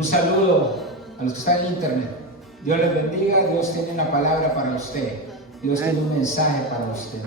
Un saludo a los que están en internet. Dios les bendiga. Dios tiene una palabra para usted. Dios tiene un mensaje para usted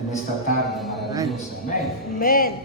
en esta tarde maravillosa. Amén. Amén.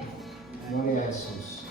Gloria a Jesús.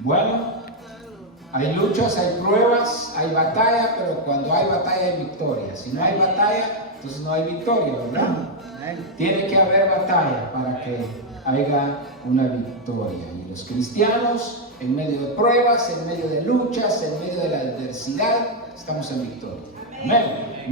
Bueno, hay luchas, hay pruebas, hay batalla, pero cuando hay batalla hay victoria. Si no hay batalla, entonces no hay victoria, ¿verdad? Tiene que haber batalla para que haya una victoria. Y los cristianos, en medio de pruebas, en medio de luchas, en medio de la adversidad, estamos en victoria. Amén.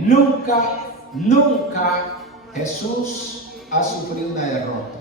Nunca Jesús ha sufrido una derrota.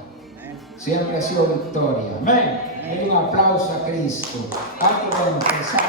Siempre ha sido victoria. Amén. Denle un aplauso a Cristo. Antes de empezar.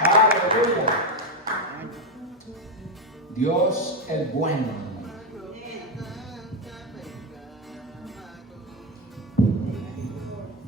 Aleluya. Dios es bueno.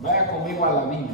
Vaya conmigo a la Biblia.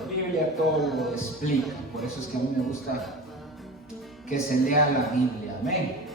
La Biblia todo lo explica. Por eso es que a mí me gusta que se lea la Biblia. Amén.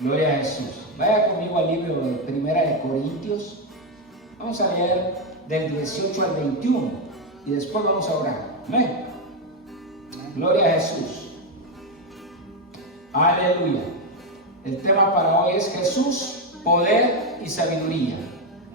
Gloria a Jesús. Vaya conmigo al libro de Primera de Corintios. Vamos a leer del 18 al 21 y después vamos a orar. Amén. Gloria a Jesús. Aleluya. El tema para hoy es Jesús, poder y sabiduría.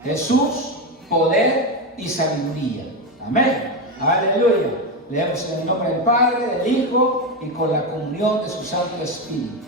Jesús, poder y sabiduría. Amén. Aleluya. Leemos en el nombre del Padre, del Hijo y con la comunión de su Santo Espíritu.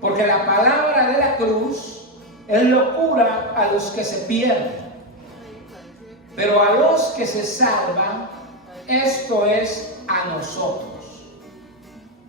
Porque la palabra de la cruz es locura a los que se pierden, pero a los que se salvan, esto es a nosotros.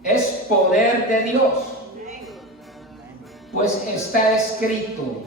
Es poder de Dios. Pues está escrito: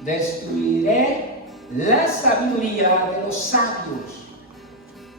destruiré la sabiduría de los sabios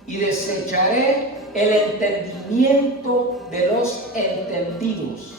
y desecharé el entendimiento de los entendidos.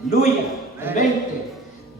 Aleluya. El 20.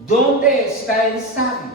¿Dónde está el sabio?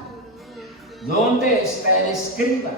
¿Dónde está el escriba?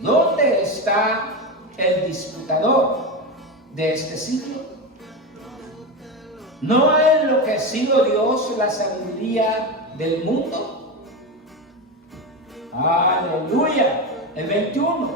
¿Dónde está el disputador de este siglo? ¿No ha enloquecido Dios la sabiduría del mundo? Aleluya. El 21.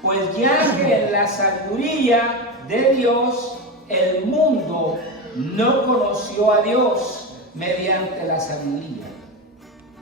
Pues ya que en la sabiduría de Dios el mundo no conoció a Dios mediante la sabiduría,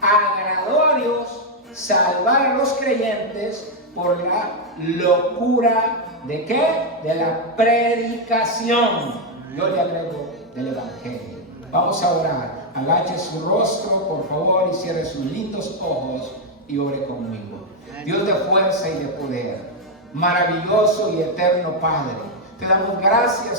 agradó a Dios salvar a los creyentes por la locura ¿de qué? De la predicación. Yo le agrego del Evangelio. Vamos a orar. Agache su rostro, por favor, y cierre sus lindos ojos y ore conmigo. Dios de fuerza y de poder, maravilloso y eterno Padre, te damos gracias,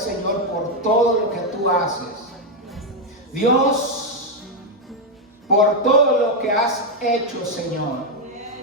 Señor, por todo lo que tú haces. Dios, por todo lo que has hecho, Señor,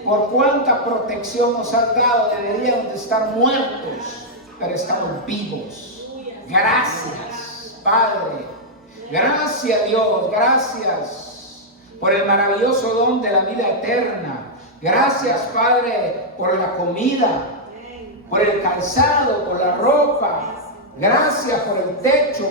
por cuánta protección nos has dado. Deberíamos de estar muertos, pero estamos vivos. Gracias, Padre. Gracias, Dios. Gracias por el maravilloso don de la vida eterna. Gracias, Padre, por la comida, por el calzado, por la ropa. Gracias por el techo.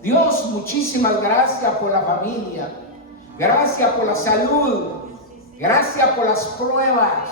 Dios, muchísimas gracias por la familia. Gracias por la salud. Gracias por las pruebas.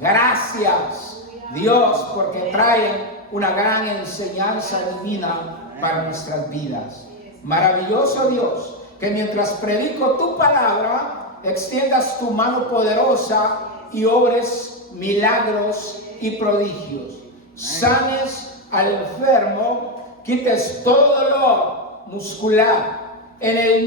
Gracias, Dios, porque traen una gran enseñanza divina para nuestras vidas. Maravilloso Dios, que mientras predico tu palabra, extiendas tu mano poderosa y obres milagros y prodigios. Sanes al enfermo, quites todo dolor muscular en el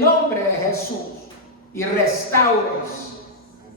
nombre de Jesús y restaures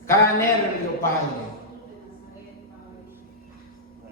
cada nervio, Padre,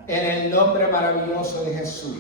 en el nombre maravilloso de Jesús.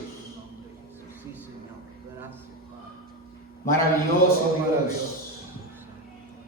Maravilloso Dios,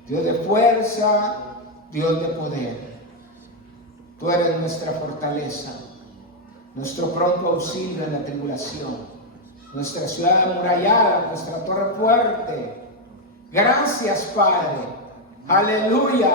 Dios de fuerza, Dios de poder. Tú eres nuestra fortaleza, nuestro pronto auxilio en la tribulación, nuestra ciudad amurallada, nuestra torre fuerte. Gracias, Padre. Aleluya.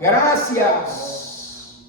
Gracias.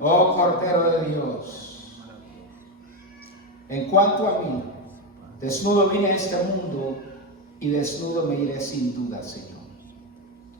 Oh Cordero de Dios. En cuanto a mí, desnudo vine a este mundo y desnudo me iré sin duda, Señor.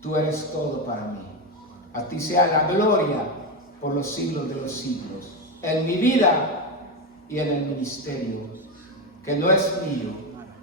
Tú eres todo para mí. A ti sea la gloria por los siglos de los siglos. En mi vida y en el ministerio, que no es mío,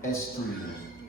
es tuyo.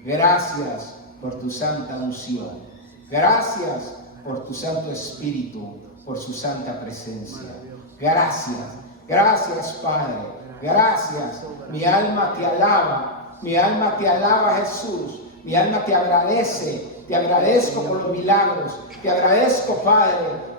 Gracias por tu santa unción. Gracias por tu Santo Espíritu, por su santa presencia. Gracias, gracias Padre. Gracias. Mi alma te alaba. Mi alma te alaba, Jesús. Mi alma te agradece. Te agradezco por los milagros. Te agradezco, Padre.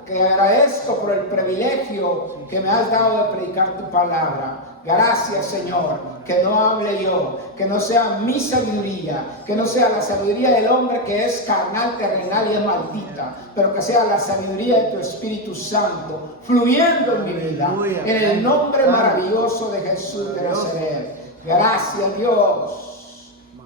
Te agradezco por el privilegio que me has dado de predicar tu palabra. Gracias, Señor, que no hable yo, que no sea mi sabiduría, que no sea la sabiduría del hombre que es carnal, terrenal y es maldita, pero que sea la sabiduría de tu Espíritu Santo fluyendo en mi vida, en el nombre maravilloso de Jesús de Nazaret. Gracias, Dios.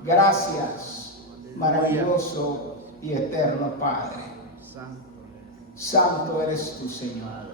Gracias, maravilloso y eterno Padre. Santo eres tú, Señor.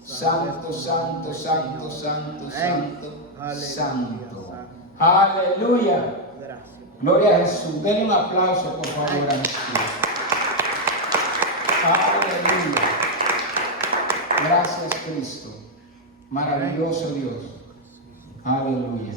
Santo, santo, santo, santo, santo, santo. Aleluya. Gloria a Jesús. Denle un aplauso, por favor, a Jesús. Aleluya. Gracias, Cristo. Maravilloso Dios. Aleluya.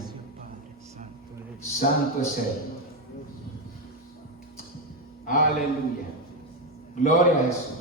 Santo es Él. Aleluya. Gloria a Jesús.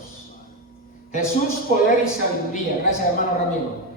Jesús, poder y sabiduría. Gracias, hermano Ramiro.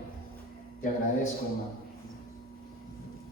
Te agradezco, hermano.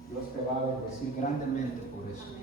Dios te va a bendecir grandemente por eso.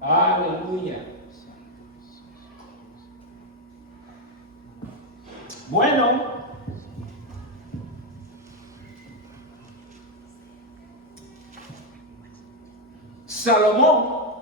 Aleluya. Bueno, Salomón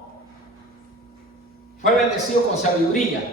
fue bendecido con sabiduría.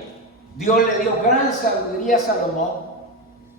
Dios le dio gran sabiduría a Salomón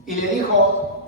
y le dijo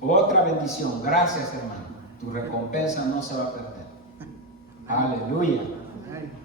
otra bendición. Gracias, hermano. Tu recompensa no se va a perder. Aleluya.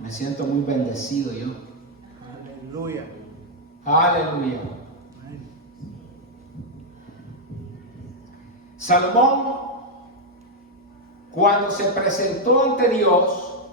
Me siento muy bendecido yo. Aleluya. Aleluya. Salomón, cuando se presentó ante Dios,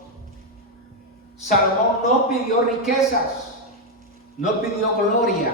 Salomón no pidió riquezas. No pidió gloria,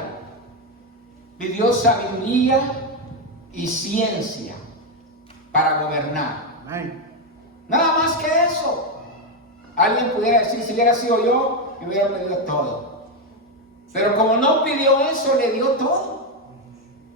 pidió sabiduría y ciencia para gobernar. Nada más que eso. Alguien pudiera decir, si hubiera sido yo hubiera pedido todo. Pero como no pidió eso, le dio todo.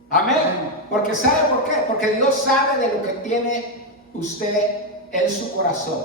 Amén. Porque ¿sabe por qué? Porque Dios sabe de lo que tiene usted en su corazón.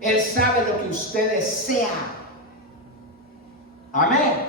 Él sabe lo que usted desea. Amén.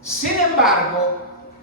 Sin embargo,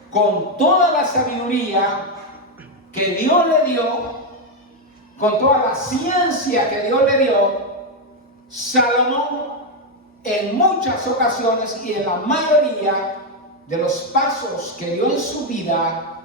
con toda la sabiduría que Dios le dio, con toda la ciencia que Dios le dio, Salomón en muchas ocasiones y en la mayoría de los pasos que dio en su vida,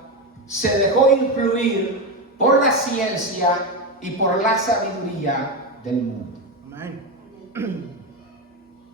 se dejó influir por la ciencia y por la sabiduría del mundo. Amén.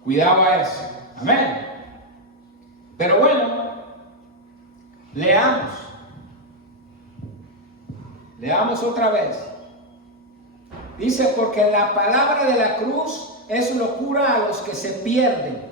Cuidado a eso. Amén. Pero bueno, leamos. Leamos otra vez. Dice, porque la palabra de la cruz es locura a los que se pierden,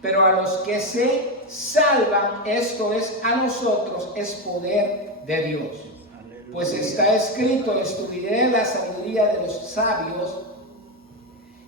pero a los que se salvan, esto es a nosotros, es poder de Dios. Aleluya. Pues está escrito, destruiré la sabiduría de los sabios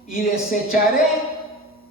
y desecharé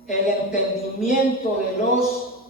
el entendimiento de los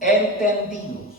entendidos.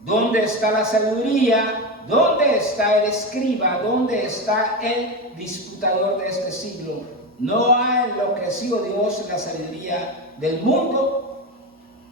¿Dónde está la sabiduría? ¿Dónde está el escriba? ¿Dónde está el disputador de este siglo? ¿No ha enloquecido Dios la sabiduría del mundo?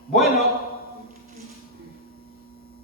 Bueno,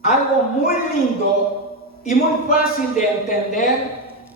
algo muy lindo y muy fácil de entender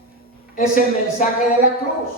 es el mensaje de la cruz.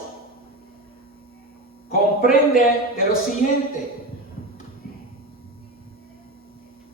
Comprende de lo siguiente: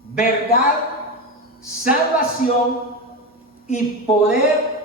verdad, salvación y poder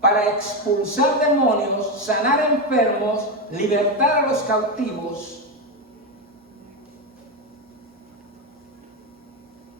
para expulsar demonios, sanar enfermos, libertar a los cautivos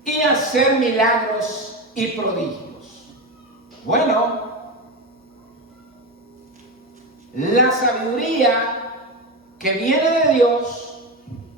y hacer milagros y prodigios. Bueno, la sabiduría que viene de Dios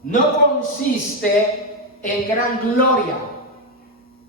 no consiste en gran gloria,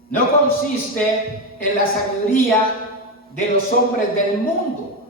no consiste en la sabiduría de los hombres del mundo.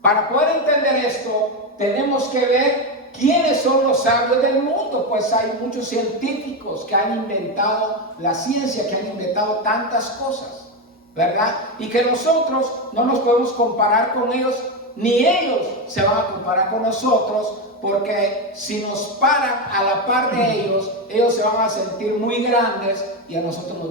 Para poder entender esto, tenemos que ver quiénes son los sabios del mundo, pues hay muchos científicos que han inventado la ciencia, que han inventado tantas cosas, ¿verdad? Y que nosotros no nos podemos comparar con ellos, ni ellos se van a comparar con nosotros, porque si nos paran a la par de ellos, ellos se van a sentir muy grandes y a nosotros nos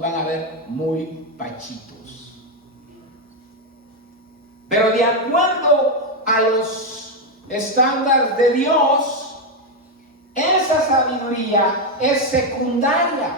van a ver muy pachitos. Pero de acuerdo a los estándares de Dios, esa sabiduría es secundaria,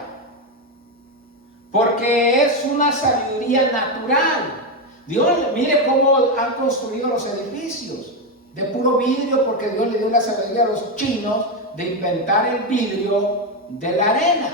porque es una sabiduría natural. Dios, mire cómo han construido los edificios de puro vidrio, porque Dios le dio la sabiduría a los chinos de inventar el vidrio de la arena.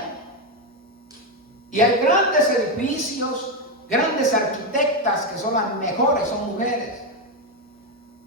Y hay grandes edificios, grandes arquitectas que son las mejores, son mujeres.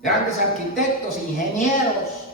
Grandes arquitectos, ingenieros,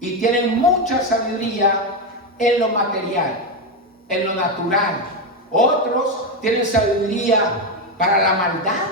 y tienen mucha sabiduría en lo material, en lo natural. Otros tienen sabiduría para la maldad.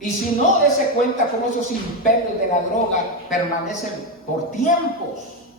Y si no, dése cuenta cómo esos imperios de la droga permanecen por tiempos.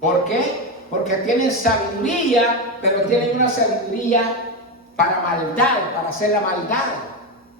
¿Por qué? Porque tienen sabiduría, pero tienen una sabiduría para maldad, para hacer la maldad.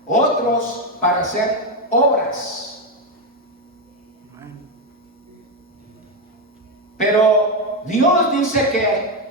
Otros para hacer obras. Pero Dios dice que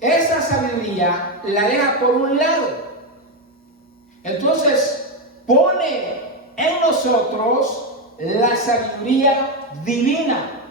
esa sabiduría la deja por un lado. Entonces pone en nosotros la sabiduría divina.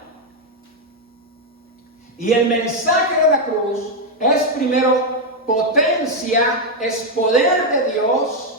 Y el mensaje de la cruz es primero potencia, es poder de Dios,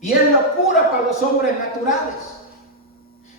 y es locura para los hombres naturales.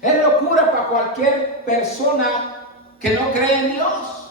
Es locura para cualquier persona que no cree en Dios.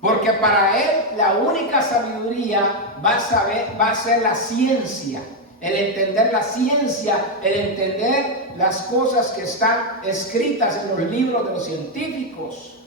Porque para él la única sabiduría va a ser la ciencia. El entender la ciencia, el entender las cosas que están escritas en los libros de los científicos.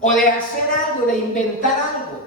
O de hacer algo, de inventar algo.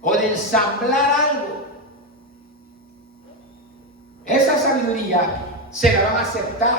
O de ensamblar algo. Esa sabiduría se la van a aceptar.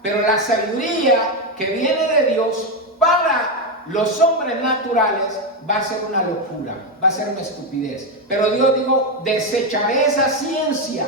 Pero la sabiduría que viene de Dios para los hombres naturales va a ser una locura, va a ser una estupidez. Pero Dios dijo, desecharé esa ciencia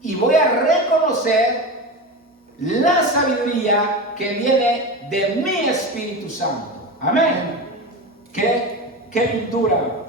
y voy a reconocer la sabiduría que viene de mi Espíritu Santo. Amén. Qué lindura,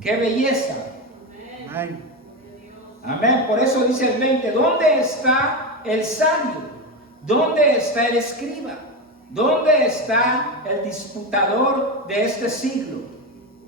qué belleza. Amén. Amén. Por eso dice el 20, ¿dónde está el sabio? ¿Dónde está el escriba? ¿Dónde está el disputador de este siglo?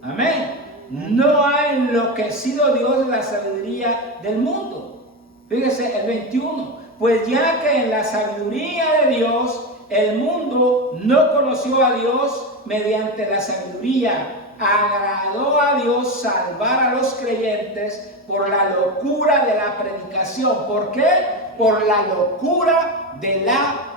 Amén. No ha enloquecido Dios la sabiduría del mundo. Fíjese el 21. Pues ya que en la sabiduría de Dios el mundo no conoció a Dios mediante la sabiduría, agradó a Dios salvar a los creyentes por la locura de la predicación. ¿Por qué? Por la locura de la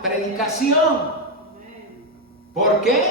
predicación. ¿Por qué?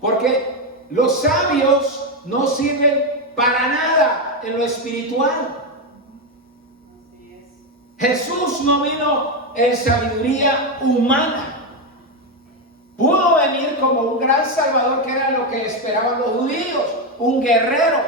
Porque los sabios no sirven para nada en lo espiritual. Jesús no vino en sabiduría humana. Pudo venir como un gran salvador, que era lo que esperaban los judíos, un guerrero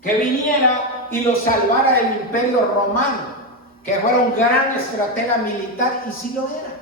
que viniera y los salvara del imperio romano, que fuera un gran estratega militar, y sí lo era.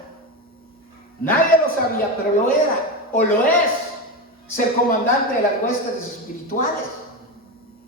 Nadie lo sabía, pero lo era, o lo es. Es el comandante de las huestes espirituales,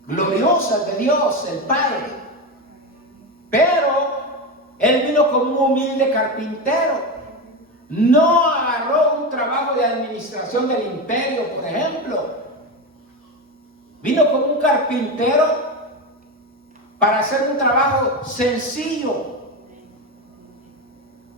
gloriosas de Dios, el Padre. Pero él vino como un humilde carpintero. No agarró un trabajo de administración del imperio, por ejemplo. Vino como un carpintero para hacer un trabajo sencillo.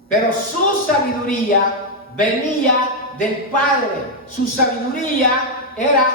Pero su sabiduría venía del Padre. Su sabiduría era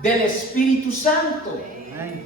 del Espíritu Santo.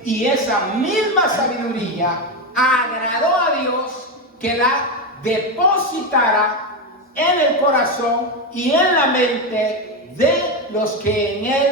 Y esa misma sabiduría agradó a Dios que la depositara en el corazón y en la mente de los que en él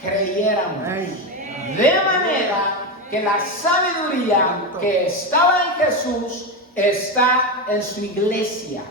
creyéramos. De manera que la sabiduría que estaba en Jesús está en su iglesia.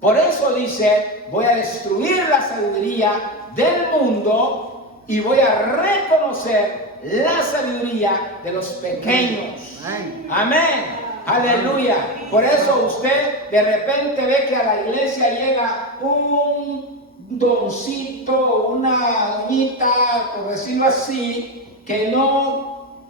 Por eso dice, voy a destruir la sabiduría del mundo y voy a reconocer la sabiduría de los pequeños. Amén. Aleluya. Por eso usted de repente ve que a la iglesia llega un doncito, una niñita, por decirlo así, que no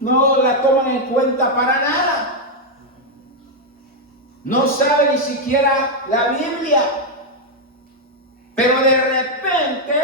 la toman en cuenta para nada. No sabe ni siquiera la Biblia. Pero de repente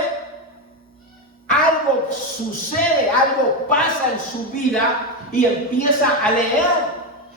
algo sucede, algo pasa en su vida y empieza a leer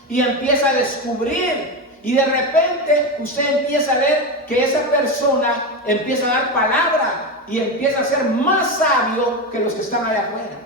y empieza a descubrir. Y de repente usted empieza a ver que esa persona empieza a dar palabra y empieza a ser más sabio que los que están allá afuera.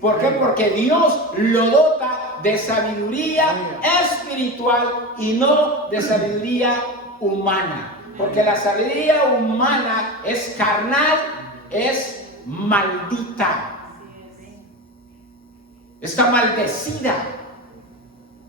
¿Por qué? Porque Dios lo dota de sabiduría espiritual y no de sabiduría humana. Porque la sabiduría humana es carnal, es maldita. Está maldecida.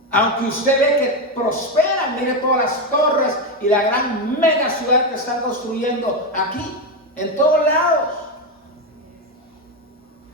Aunque usted ve que prosperan, mire todas las torres y la gran mega ciudad que están construyendo aquí, en todos lados.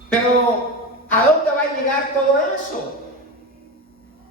Pero, ¿a dónde va a llegar todo eso?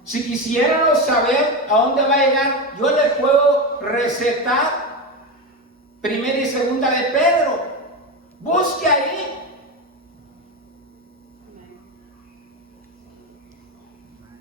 Si quisiéramos saber a dónde va a llegar, yo le puedo recetar Primera y Segunda de Pedro. Busque ahí.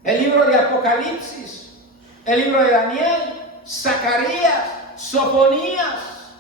El libro de Apocalipsis, el libro de Daniel, Zacarías, Sofonías.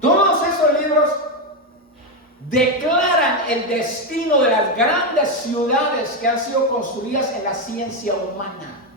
Todos esos libros declaran el destino de las grandes ciudades que han sido construidas en la ciencia humana.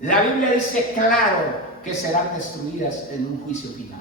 La Biblia dice claro que serán destruidas en un juicio final.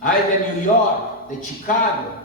Hay de New York, de Chicago,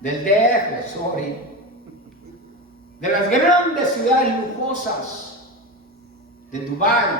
del DF, de las grandes ciudades lujosas, de Dubái,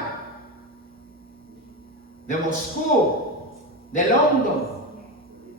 de Moscú, de London.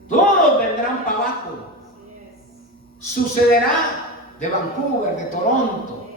Todos vendrán para abajo. Sucederá de Vancouver, de Toronto.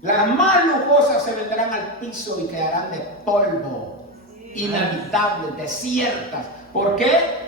Las más lujosas se vendrán al piso y quedarán de polvo, inhabitables, desiertas. ¿Por qué?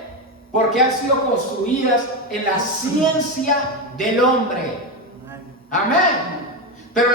Porque han sido construidas en la ciencia del hombre. Amén. Pero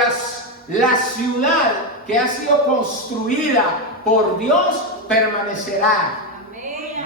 la ciudad que ha sido construida por Dios permanecerá.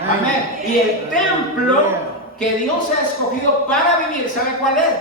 Amén. Y el templo que Dios ha escogido para vivir, ¿sabe cuál es?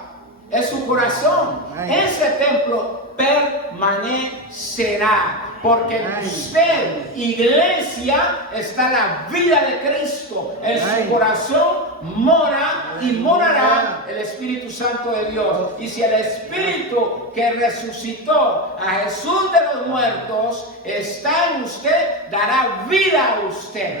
Es su corazón. Ese templo permanecerá. Porque en usted, iglesia, está la vida de Cristo. En su corazón mora y morará el Espíritu Santo de Dios. Y si el Espíritu que resucitó a Jesús de los muertos está en usted, dará vida a usted.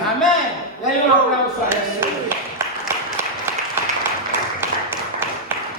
Amén. Denle un aplauso a Jesús.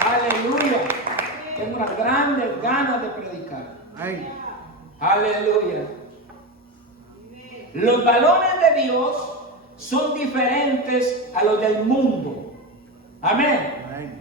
Aleluya. Tengo unas grandes ganas de predicar. Aleluya. Los valores de Dios son diferentes a los del mundo. Amén.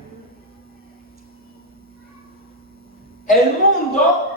El mundo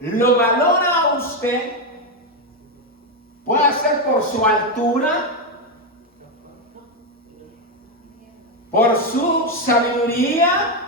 lo valora a usted, puede ser por su altura, por su sabiduría,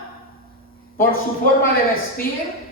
por su forma de vestir,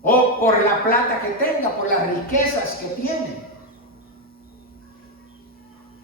o por la plata que tenga, por las riquezas que tiene.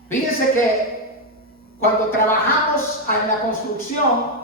Fíjense que cuando trabajamos en la construcción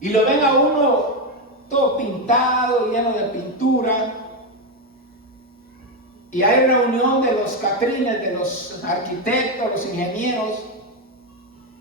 y lo ven a uno todo pintado, lleno de pintura, y hay reunión de los catrines, de los arquitectos, los ingenieros,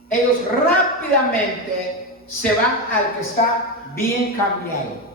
ellos rápidamente se van al que está bien cambiado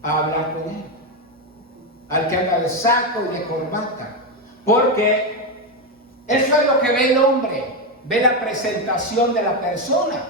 a hablar con él, al que anda de saco y de corbata, porque eso es lo que ve el hombre, ve la presentación de la persona.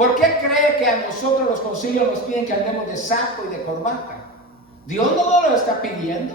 ¿Por qué cree que a nosotros los concilios nos piden que andemos de saco y de corbata? Dios no nos lo está pidiendo.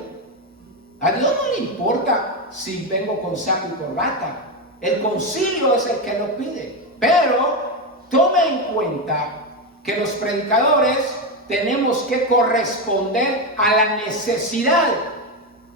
A Dios no le importa si vengo con saco y corbata. El concilio es el que lo pide. Pero tome en cuenta que los predicadores tenemos que corresponder a la necesidad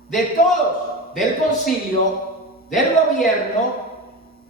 de todos, del concilio, del gobierno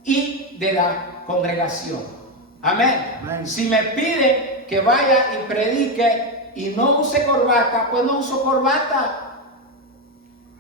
y de la congregación. Amén. Amén. Si me piden que vaya y predique y no use corbata, pues no uso corbata.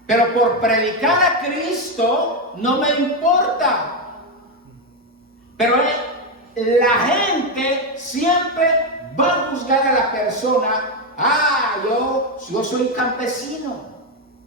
Pero por predicar a Cristo no me importa. Pero la gente siempre va a juzgar a la persona. Yo soy campesino.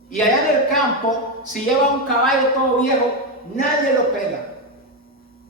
Y allá en el campo, si lleva un caballo todo viejo, nadie lo pela.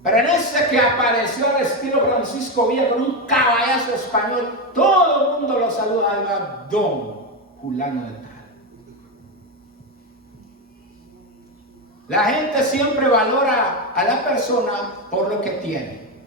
Pero en ese que apareció al estilo Francisco Villa con un caballazo español, todo el mundo lo saluda. Ahí va don fulano de tal. La gente siempre valora a la persona por lo que tiene,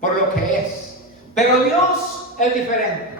por lo que es. Pero Dios es diferente.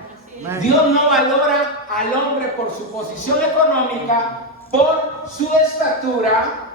Dios no valora al hombre por su posición económica, por su estatura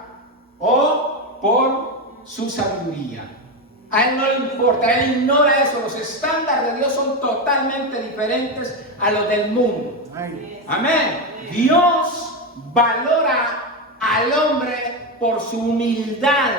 o por su sabiduría. A él no le importa, él ignora eso. Los estándares de Dios son totalmente diferentes a los del mundo. Amén. Dios valora al hombre por su humildad,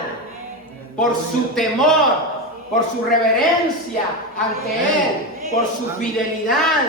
por su temor, por su reverencia ante él, por su fidelidad.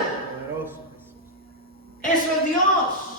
Eso es Dios.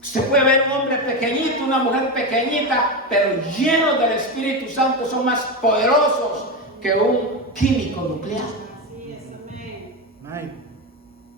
Usted puede ver un hombre pequeñito, una mujer pequeñita, pero llenos del Espíritu Santo, son más poderosos que un químico nuclear.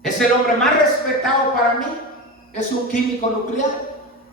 Es el hombre más respetado para mí, es un químico nuclear.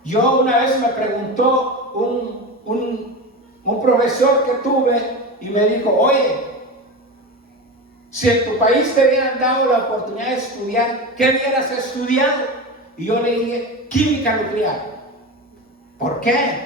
Yo una vez me preguntó un profesor que tuve y me dijo, oye, si en tu país te hubieran dado la oportunidad de estudiar, ¿qué hubieras estudiado? Y yo le dije, química nuclear. ¿Por qué?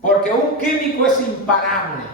Porque un químico es imparable.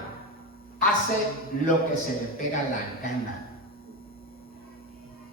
Hace lo que se le pega la gana.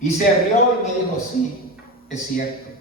Y se rió y me dijo, sí, es cierto.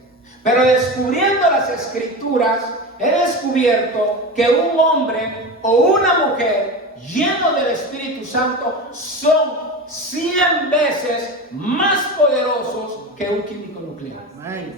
Pero descubriendo las escrituras, he descubierto que un hombre o una mujer lleno del Espíritu Santo son 100 veces más poderosos que un químico nuclear.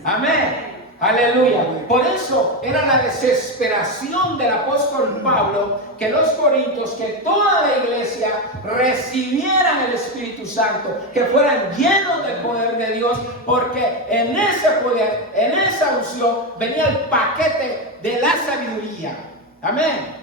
Amén. Aleluya. Por eso era la desesperación del apóstol Pablo que los corintios, que toda la iglesia recibieran el Espíritu Santo, que fueran llenos del poder de Dios, porque en ese poder, en esa unción, venía el paquete de la sabiduría. Amén.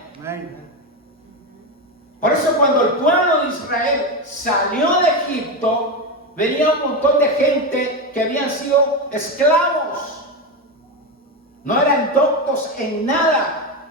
Por eso cuando el pueblo de Israel salió de Egipto, venía un montón de gente que habían sido esclavos. No eran doctos en nada,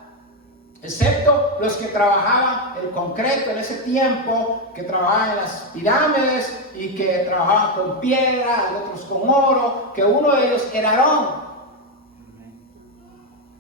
excepto los que trabajaban el concreto en ese tiempo, que trabajaban en las pirámides y que trabajaban con piedra, otros con oro, que uno de ellos era Aarón.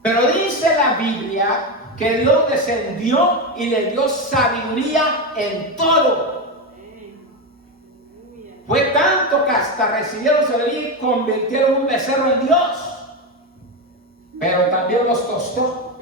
Pero dice la Biblia que Dios descendió y le dio sabiduría en todo. Fue tanto que hasta recibieron sabiduría y convirtieron un becerro en Dios. Pero también los costó.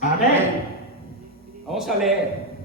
Amén. Vamos a leer.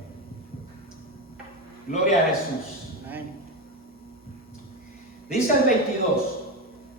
Gloria a Jesús. Dice el 22.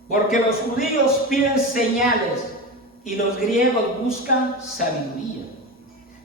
Porque los judíos piden señales y los griegos buscan sabiduría.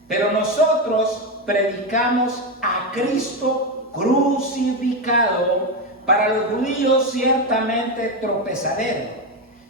Pero nosotros predicamos a Cristo crucificado, para los judíos ciertamente tropezadero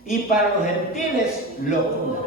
y para los gentiles locura.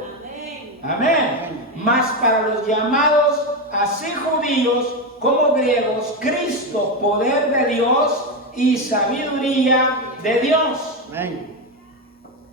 Amén. Mas para los llamados, así judíos como griegos, Cristo, poder de Dios y sabiduría de Dios.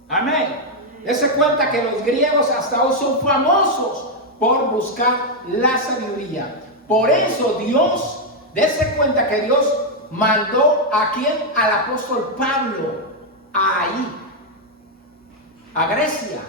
Amén. Dese cuenta que los griegos hasta hoy son famosos por buscar la sabiduría. Por eso Dios, dese cuenta que Dios mandó a quién, al apóstol Pablo, ahí, a Grecia.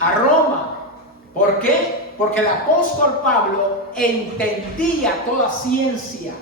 a Roma. ¿Por qué? Porque el apóstol Pablo entendía toda ciencia.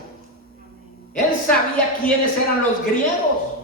Él sabía quiénes eran los griegos,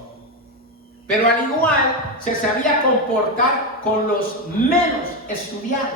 pero al igual se sabía comportar con los menos estudiados.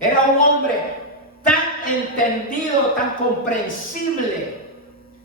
Era un hombre tan entendido, tan comprensible,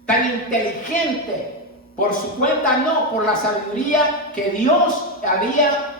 tan inteligente, por su cuenta no, por la sabiduría que Dios había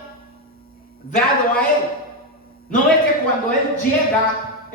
dado a él. No es que cuando él llega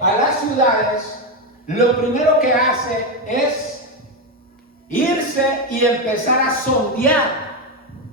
a las ciudades, lo primero que hace es irse y empezar a sondear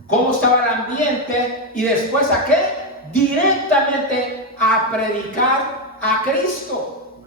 cómo estaba el ambiente y después ¿a qué? Directamente a predicar a Cristo.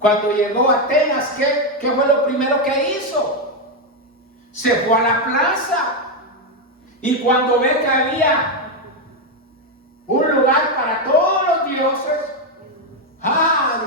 Cuando llegó a Atenas, ¿qué fue lo primero que hizo? Se fue a la plaza y cuando ve que había un lugar para todos los dioses,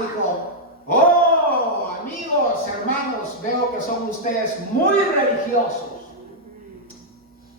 dijo: oh, amigos, hermanos, veo que son ustedes muy religiosos.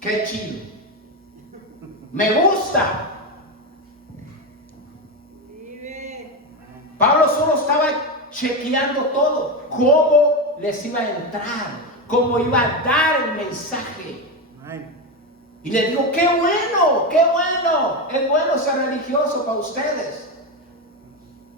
Qué chido. Me gusta. Pablo solo estaba chequeando todo, cómo les iba a entrar, cómo iba a dar el mensaje. Y les digo: qué bueno, es bueno ser religioso para ustedes.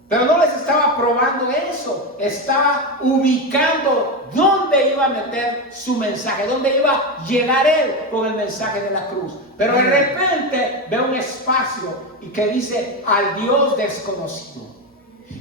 Pero no les estaba probando eso, estaba ubicando dónde iba a meter su mensaje, dónde iba a llegar él con el mensaje de la cruz. Pero de repente ve un espacio y que dice: al Dios desconocido.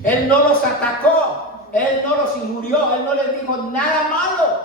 Él no los atacó, él no los injurió, él no les dijo nada malo.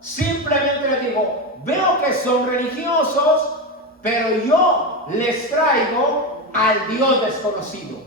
Simplemente les dijo: veo que son religiosos, pero yo les traigo al Dios desconocido.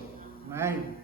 Amén.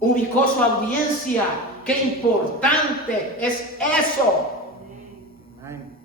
Ubicó su audiencia. Qué importante es eso. Amén.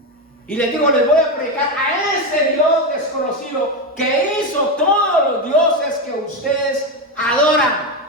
Y les digo: les voy a predicar a ese Dios desconocido que hizo todos los dioses que ustedes adoran.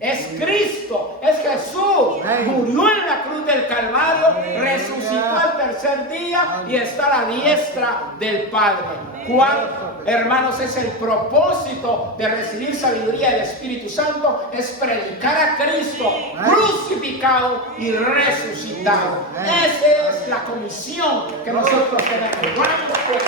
Es Cristo, es Jesús. Murió en la cruz del Calvario, resucitó al tercer día y está a la diestra del Padre. ¿Cuál, hermanos, es el propósito de recibir sabiduría del Espíritu Santo? Es predicar a Cristo crucificado y resucitado. Esa es la comisión que nosotros tenemos. Vamos pues.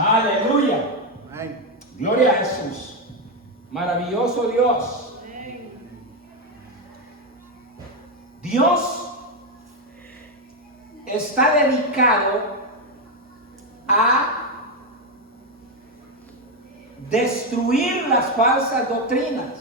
Aleluya. Gloria a Jesús. Maravilloso Dios. Dios está dedicado a destruir las falsas doctrinas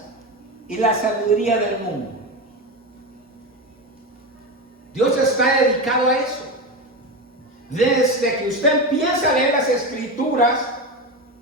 y la sabiduría del mundo. Dios está dedicado a eso. Desde que usted empieza a leer las Escrituras,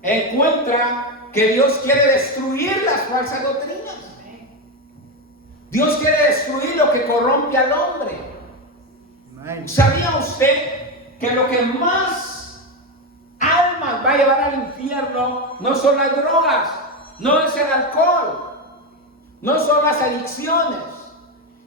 encuentra que Dios quiere destruir las falsas doctrinas. Dios quiere destruir lo que corrompe al hombre. ¿Sabía usted que lo que más almas va a llevar al infierno no son las drogas, no es el alcohol, no son las adicciones,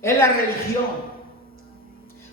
es la religión?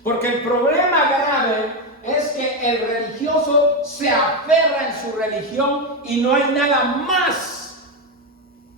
Porque el problema grave es que el religioso se aferra en su religión y no hay nada más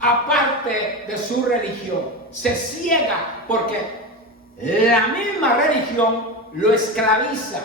aparte de su religión. Se ciega porque la misma religión lo esclaviza.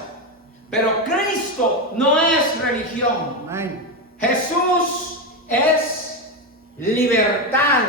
Pero Cristo no es religión. Amén. Jesús es libertad.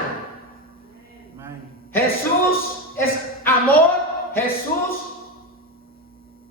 Amén. Jesús es amor. Jesús,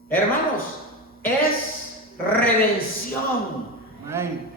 hermanos, es redención. Amén.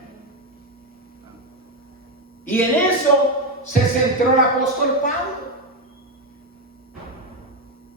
Y en eso se centró el apóstol Pablo.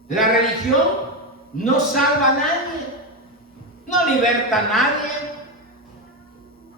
La religión no salva a nadie, no liberta a nadie.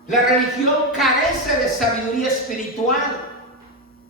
La religión carece de sabiduría espiritual,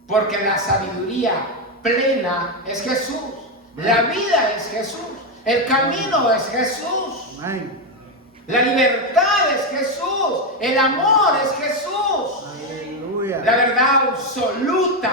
porque la sabiduría plena es Jesús. La vida es Jesús. El camino es Jesús. La libertad es Jesús. El amor es Jesús. Aleluya. La verdad absoluta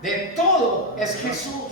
de todo es Jesús.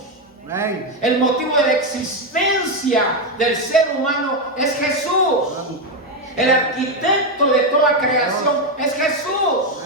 Amén. El motivo de la existencia del ser humano es Jesús. El arquitecto de toda creación es Jesús.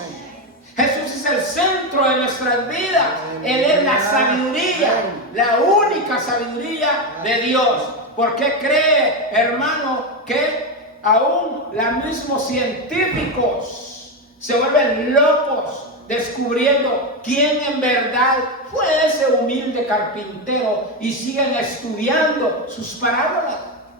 Jesús es el centro de nuestras vidas. Él es la sabiduría, la única sabiduría de Dios. ¿Por qué cree, hermano, que aún los mismos científicos se vuelven locos descubriendo quién en verdad fue ese humilde carpintero y siguen estudiando sus parábolas?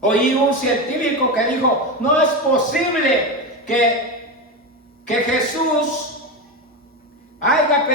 Oí un científico que dijo, no es posible que Jesús haya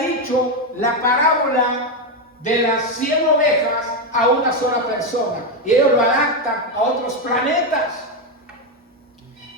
dicho la parábola de las 100 ovejas a una sola persona, y ellos lo adaptan a otros planetas,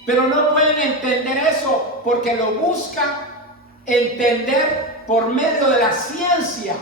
pero no pueden entender eso porque lo buscan entender por medio de la ciencia.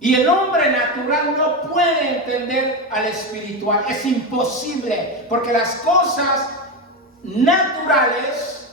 Y el hombre natural no puede entender al espiritual. Es imposible, porque las cosas naturales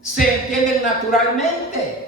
se entienden naturalmente.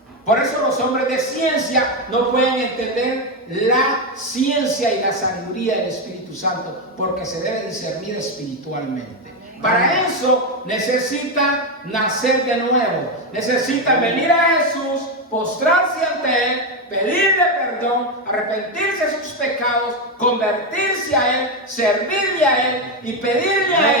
Por eso los hombres de ciencia no pueden entender la ciencia y la sabiduría del Espíritu Santo, porque se debe discernir espiritualmente. Para eso necesitan nacer de nuevo, necesitan venir a Jesús, postrarse ante Él, pedirle perdón, arrepentirse de sus pecados, convertirse a Él, servirle a Él y pedirle a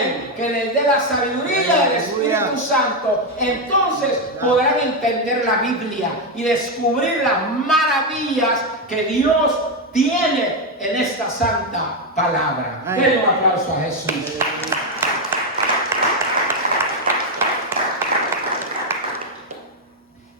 Él que les dé la sabiduría del Espíritu Santo. Entonces podrán entender la Biblia y descubrir las maravillas que Dios tiene en esta santa palabra. Denle un aplauso a Jesús.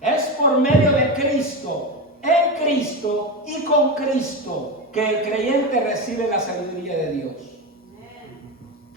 Es por medio de Cristo, en Cristo y con Cristo que el creyente recibe la sabiduría de Dios.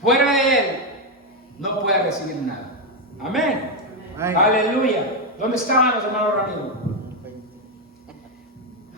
Fuera de Él no puede recibir nada. Amén. Aleluya. ¿Dónde estaban los hermanos Ramiro?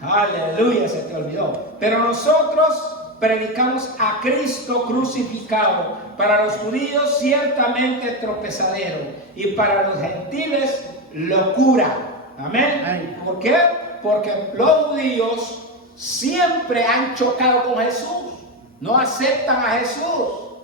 Aleluya, se te olvidó. Pero nosotros predicamos a Cristo crucificado, para los judíos ciertamente tropezadero y para los gentiles locura. Amén. ¿Por qué? Porque los judíos siempre han chocado con Jesús, no aceptan a Jesús.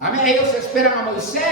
Amén. Ellos esperan a Moisés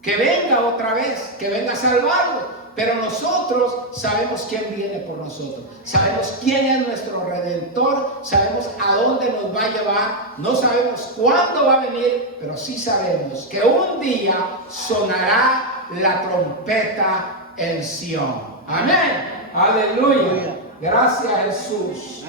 que venga otra vez, que venga a salvarlos. Pero nosotros sabemos quién viene por nosotros, sabemos quién es nuestro Redentor, sabemos a dónde nos va a llevar, no sabemos cuándo va a venir, pero sí sabemos que un día sonará la trompeta en Sión. Amén. Aleluya. Gracias, Jesús.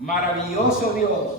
Maravilloso Dios.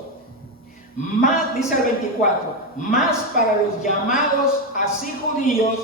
Más, dice el 24, más para los llamados así judíos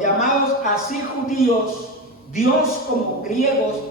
llamados así judíos, Dios como griegos,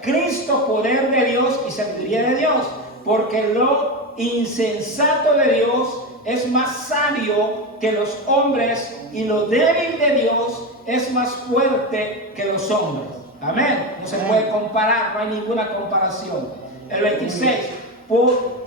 Cristo poder de Dios y sabiduría de Dios, porque lo insensato de Dios es más sabio que los hombres y lo débil de Dios es más fuerte que los hombres. Amén. No se puede comparar, no hay ninguna comparación. El 26,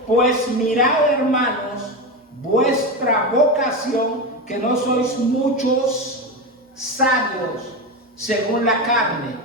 pues mirad, hermanos, vuestra vocación, que no sois muchos sabios según la carne,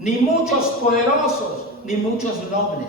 ni muchos poderosos, ni muchos nobles,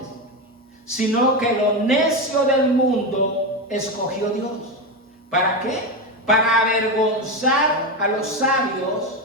sino que lo necio del mundo escogió Dios. ¿Para qué? Para avergonzar a los sabios,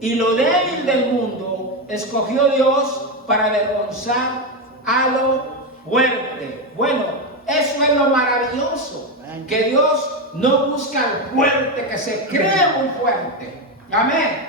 y lo débil del mundo escogió Dios para avergonzar a lo fuerte. Bueno, eso es lo maravilloso, que Dios no busca al fuerte, que se cree muy fuerte. Amén.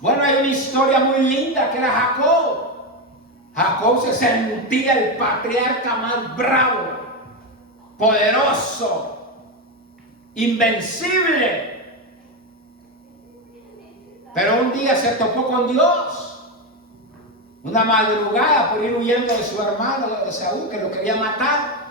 Bueno, hay una historia muy linda que era Jacob. Jacob se sentía el patriarca más bravo, poderoso, invencible. Pero un día se topó con Dios, una madrugada, por ir huyendo de su hermano de Saúl, que lo quería matar.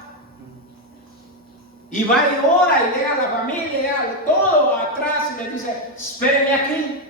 Y va y ora, y llega la familia, llega todo atrás y le dice: espéreme aquí,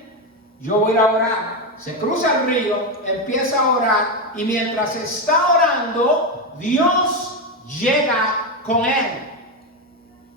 yo voy a orar. se cruza el río, empieza a orar y mientras está orando, Dios llega con él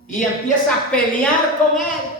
y empieza a pelear con él.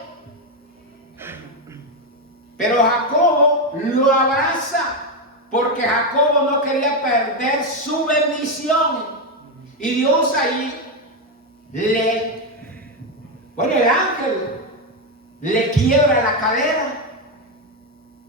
Pero Jacobo lo abraza porque Jacobo no quería perder su bendición. Y Dios ahí el ángel le quiebra la cadera.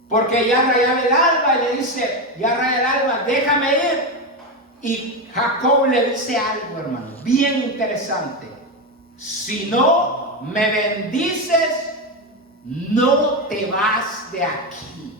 Porque ya rayaba el alba y le dice, ya raya el alba, déjame ir. Y Jacob le dice algo, hermano, bien interesante. Si no me bendices, no te vas de aquí.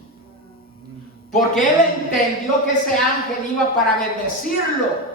Porque él entendió que ese ángel iba para bendecirlo.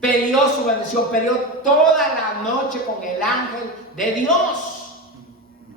Peleó su bendición, peleó toda la noche con el ángel de Dios.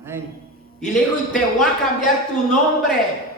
Amén. Y le dijo, y te voy a cambiar tu nombre.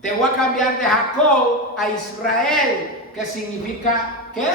Te voy a cambiar de Jacob a Israel, que significa, ¿qué?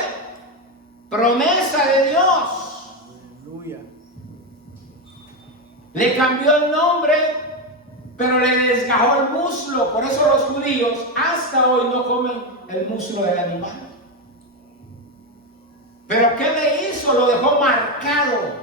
Promesa de Dios. Aleluya. Le cambió el nombre, pero le desgajó el muslo. Por eso los judíos hasta hoy no comen el muslo del animal. Pero ¿qué le hizo? Lo dejó marcado.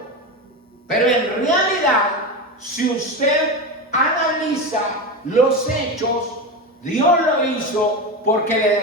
Pero en realidad, si usted analiza los hechos, Dios lo hizo porque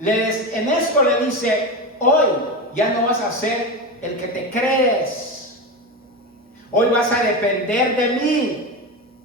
en esto le dice, hoy ya no vas a ser el que te crees. Hoy vas a depender de mí.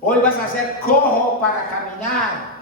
Hoy vas a ser cojo para caminar.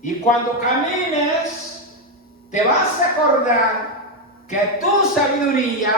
Y cuando camines, te vas a acordar que tu sabiduría,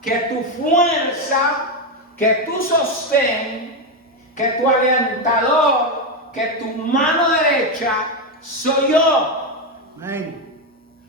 que tu fuerza, que tu sostén, que tu alentador, que tu mano derecha soy yo. Amén.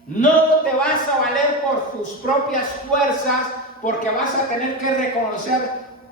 No te vas a valer por tus propias fuerzas, porque vas a tener que reconocer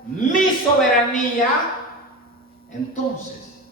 mi soberanía. Entonces,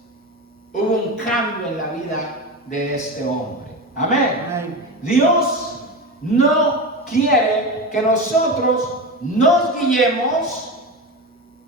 hubo un cambio en la vida de este hombre. Amén. Amén. Dios no quiere que nosotros nos guiemos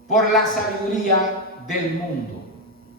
por la sabiduría del mundo.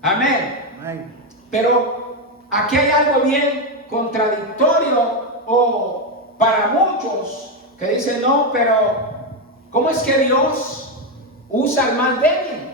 Amén. Amén. Pero aquí hay algo bien contradictorio o para muchos que dicen, no, pero ¿cómo es que Dios usa al más débil?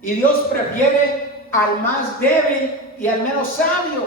Y Dios prefiere al más débil y al menos sabio,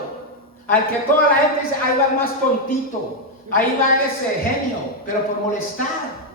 al que toda la gente dice, ahí va el más tontito, ahí va ese genio, pero por molestar.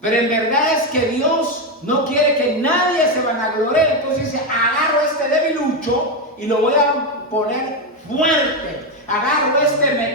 Pero en verdad es que Dios no quiere que nadie se vanaglorie. Entonces dice, agarro este debilucho y lo voy a poner fuerte. Agarro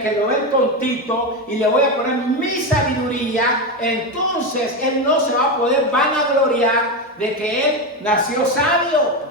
que lo ven tontito y le voy a poner mi sabiduría. Entonces él no se va a poder vanagloriar de que él nació sabio.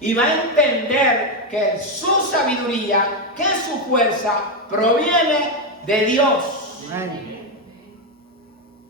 Y va a entender que su sabiduría, que su fuerza proviene de Dios. Amén.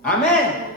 Amén.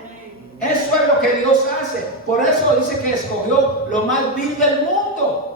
Eso es lo que Dios hace. Por eso dice que escogió lo más vil del mundo.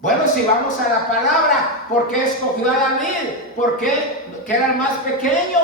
Bueno, si vamos a la palabra, ¿por qué escogió a David? ¿Por qué? Que era el más pequeño.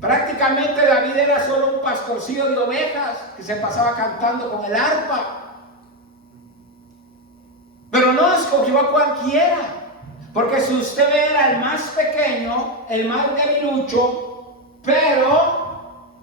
Prácticamente David era solo un pastorcillo de ovejas que se pasaba cantando con el arpa. Pero no escogió a cualquiera. Porque si usted ve, era el más pequeño, el más debilucho, pero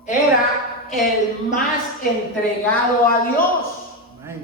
era el más entregado a Dios.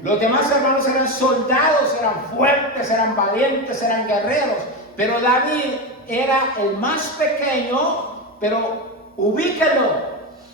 Los demás hermanos eran soldados, eran fuertes, eran valientes, eran guerreros. Pero David era el más pequeño, pero ubíquelo,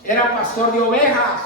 era pastor de ovejas.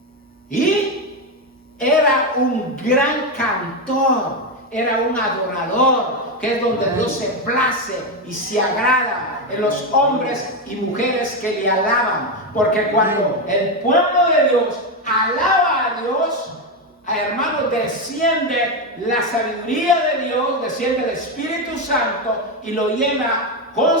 Y era un gran cantor, era un adorador, que es donde Dios se place y se agrada en los hombres y mujeres que le alaban. Porque cuando el pueblo de Dios alaba a Dios, hermanos, desciende la sabiduría de Dios, desciende el Espíritu Santo y lo llena con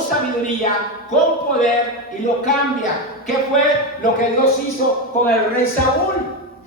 sabiduría, con poder y lo cambia. ¿Qué fue lo que Dios hizo con el rey Saúl?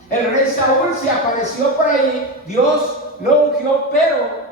El rey Saúl se apareció por ahí, Dios lo ungió, pero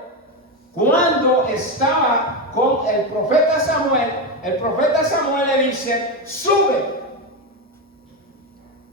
cuando estaba con el profeta Samuel le dice, sube.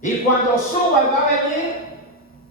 Y cuando suba va a venir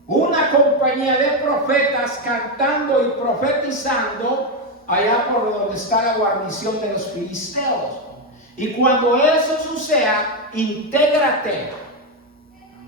una compañía de profetas cantando y profetizando allá por donde está la guarnición de los filisteos. Y cuando eso suceda, intégrate.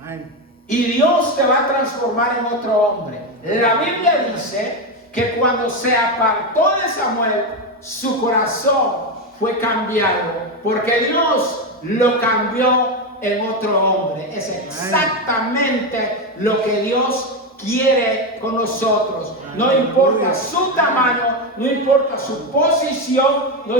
Amén. Y Dios te va a transformar en otro hombre. La Biblia dice que cuando se apartó de Samuel, su corazón fue cambiado, porque Dios lo cambió en otro hombre. Es exactamente lo que Dios quiere con nosotros. No importa su tamaño, no importa su posición, no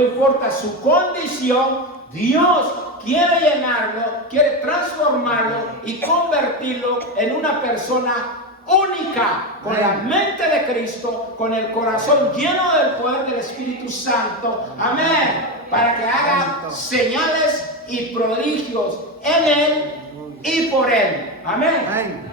importa su condición. Dios quiere llenarlo, quiere transformarlo y convertirlo en una persona única, con la mente de Cristo, con el corazón lleno del poder del Espíritu Santo. Amén. Para que haga señales y prodigios en Él y por Él. Amén. Amén.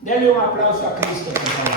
Denle un aplauso a Cristo, por favor.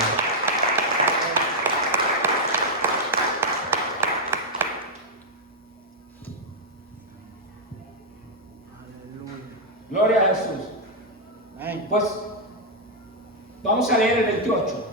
Aleluya. Gloria a Jesús. Amén. Pues vamos a leer el 28.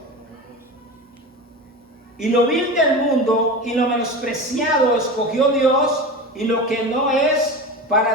Y lo vil del mundo y lo menospreciado escogió Dios, y lo que no es, para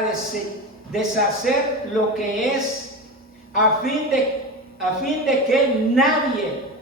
deshacer lo que es, a fin de que nadie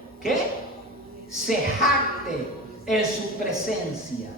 se jacte en su presencia.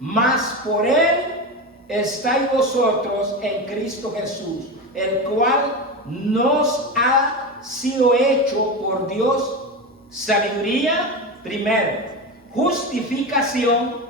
Mas por él estáis vosotros en Cristo Jesús, el cual nos ha sido hecho por Dios sabiduría, primero, justificación,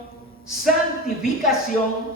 santificación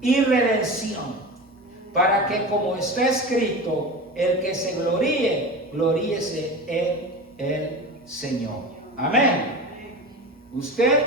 y redención, para que, como está escrito, el que se gloríe, gloríese en el Señor. Amén. Usted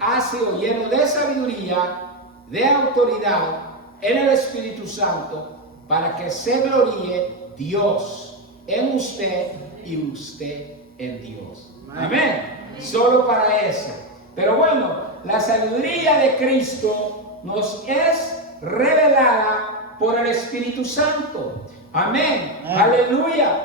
ha sido lleno de sabiduría, de autoridad en el Espíritu Santo, para que se gloríe Dios en usted y usted en Dios. Amén. Solo para eso. Pero bueno, la sabiduría de Cristo nos es revelada por el Espíritu Santo. Amén. Aleluya.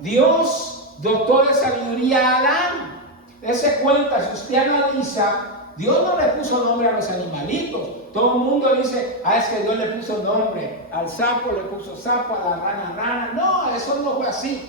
Dios dotó de sabiduría a Adán. Dese cuenta, si usted analiza, Dios no le puso nombre a los animalitos. Todo el mundo dice, es que Dios le puso nombre. Al sapo le puso sapo, a la rana, rana. No, eso no fue así.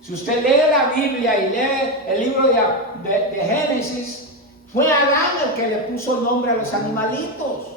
Si usted lee la Biblia y lee el libro de Génesis, fue Adán el que le puso nombre a los animalitos.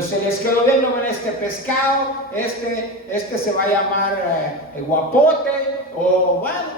Se les quedó bien nombre este pescado, este se va a llamar guapote, o bueno,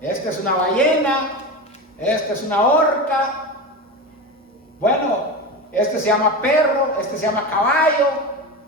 este es una ballena, este es una orca, bueno, este se llama perro, este se llama caballo.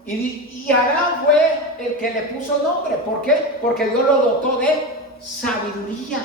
Y Adán fue el que le puso nombre. ¿Por qué? Porque Dios lo dotó de sabiduría.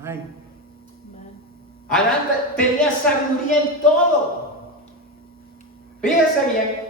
Amén. Adán tenía sabiduría en todo. Fíjese bien.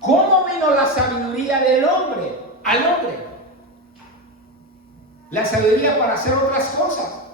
¿Cómo vino la sabiduría del hombre? Al hombre. La sabiduría para hacer otras cosas.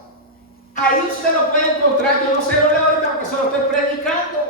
Ahí usted lo puede encontrar. Yo no se lo leo ahorita porque solo estoy predicando.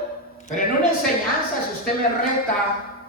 Pero en una enseñanza, si usted me reta,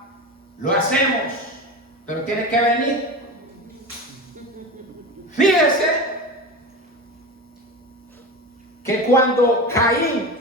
lo hacemos. Pero tiene que venir. Fíjese que cuando Caín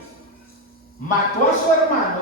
mató a su hermano,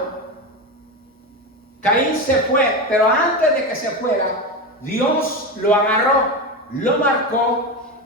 Caín se fue, pero antes de que se fuera, Dios lo agarró, lo marcó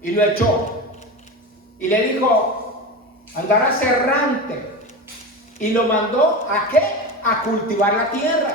y lo echó. Y le dijo, andarás errante. Y lo mandó ¿a qué? A cultivar la tierra.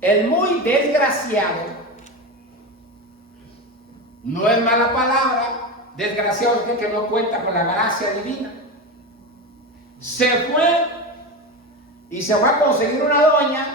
El muy desgraciado, no es mala palabra, desgraciado es que no cuenta con la gracia divina. Se fue y se fue a conseguir una doña,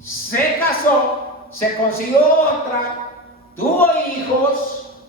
se casó, se consiguió otra, tuvo hijos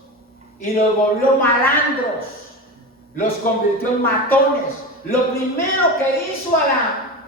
y los volvió malandros, los convirtió en matones. Lo primero que hizo Adán,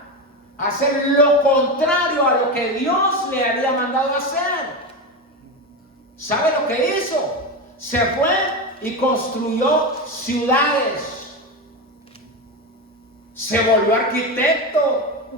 hacer lo contrario a lo que Dios le había mandado hacer. ¿Sabe lo que hizo? Se fue y construyó ciudades. Se volvió arquitecto.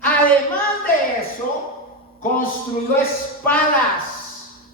Además de eso, construyó espadas.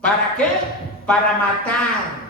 ¿Para qué? Para matar.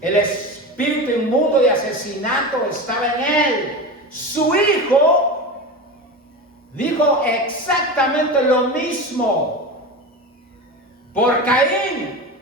El espíritu inmundo de asesinato estaba en él. Su hijo dijo exactamente lo mismo. Por Caín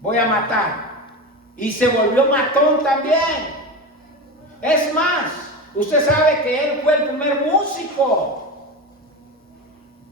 voy a matar. Y se volvió matón también. Es más, usted sabe que él fue el primer músico.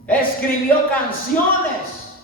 Escribió canciones.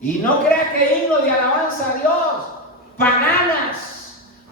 Y no crea que himno de alabanza a Dios. Paganas.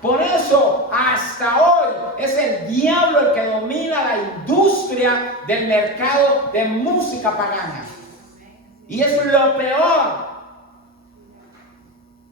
Por eso, hasta hoy, es el diablo el que domina la industria del mercado de música pagana. Y es lo peor.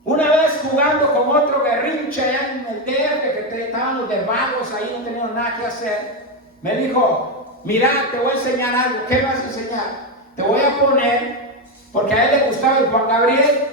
Una vez jugando con otro berrinche allá en el DF, que estábamos de vagos ahí, no teníamos nada que hacer, me dijo, mira, te voy a enseñar algo. ¿Qué me vas a enseñar? Te voy a poner, porque a él le gustaba el Juan Gabriel,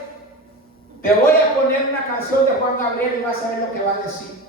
te voy a poner una canción de Juan Gabriel y vas a ver lo que va a decir.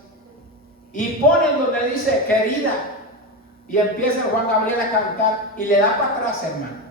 Y ponen donde dice, querida, y empieza Juan Gabriel a cantar y le da para atrás, hermano.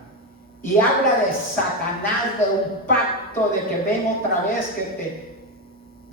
Y habla de Satanás, de un pacto, de que ven otra vez, que te...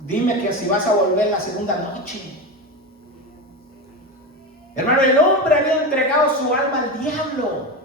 Dime que si vas a volver la segunda noche. Hermano, el hombre había entregado su alma al diablo.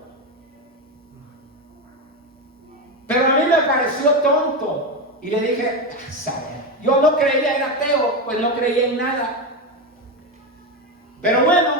Pero a mí me pareció tonto. Y le dije, ¿sabe? Yo no creía, era ateo, pues no creía en nada. Pero bueno,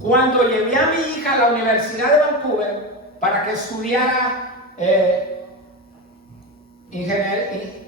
cuando llevé a mi hija a la Universidad de Vancouver, para que estudiara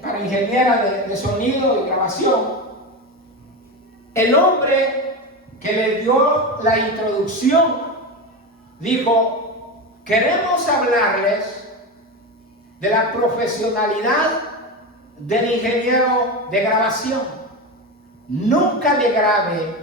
para ingeniera de sonido y grabación, el hombre que le dio la introducción dijo, queremos hablarles de la profesionalidad del ingeniero de grabación. Nunca le grabe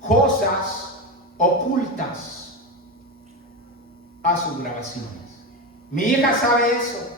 cosas ocultas a sus grabaciones. Mi hija sabe eso.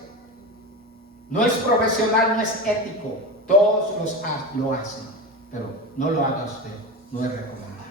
No es profesional, no es ético. Todos lo hacen, pero no lo haga usted. No es recomendable.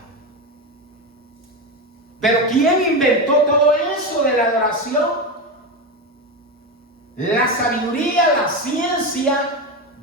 Pero ¿quién inventó todo eso de la adoración? La sabiduría, la ciencia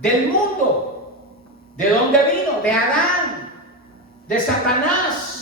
del mundo. ¿De dónde vino? De Adán, de Satanás.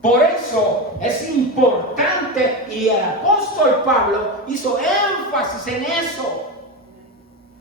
Por eso es importante, y el apóstol Pablo hizo énfasis en eso.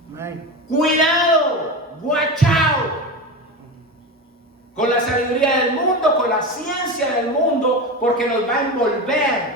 Amén. Cuidado, watch out, con la sabiduría del mundo, con la ciencia del mundo, porque nos va a envolver.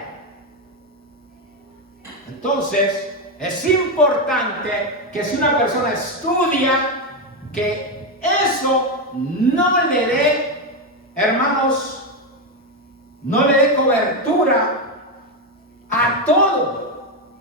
Entonces, es importante que si una persona estudia, que eso no le dé, hermanos, no le dé cobertura a todo.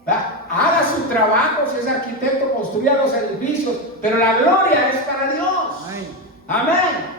¿Verdad? Haga su trabajo, si es arquitecto, construya los edificios, pero la gloria es para Dios. Amén. Amén.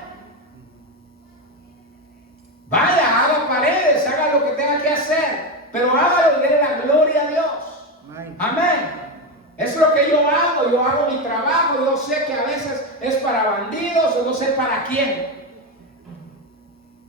Vaya, haga paredes, haga lo que tenga que hacer, pero hágalo y dé la gloria a Dios. Amén. Amén. Es lo que yo hago mi trabajo, yo sé que a veces es para bandidos o no sé para quién.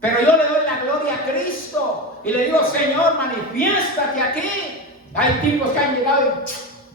Pero yo le doy la gloria a Cristo y le digo, Señor, manifiéstate aquí. Hay tipos que han llegado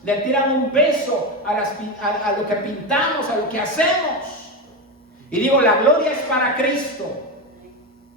y le tiran un beso a lo que pintamos, a lo que hacemos. Y digo, la gloria es para Cristo.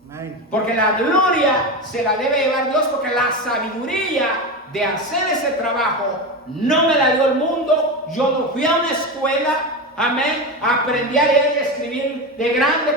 Amén. Porque la gloria se la debe llevar Dios, porque la sabiduría de hacer ese trabajo no me la dio el mundo. Yo no fui a una escuela, amén, aprendí a leer y a escribir de grande.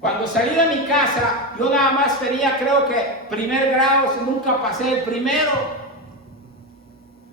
Cuando salí de mi casa, yo nada más tenía, creo que, primer grado, nunca pasé el primero.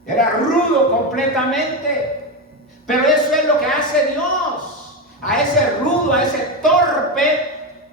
Era rudo completamente. Pero eso es lo que hace Dios. A ese rudo, a ese torpe,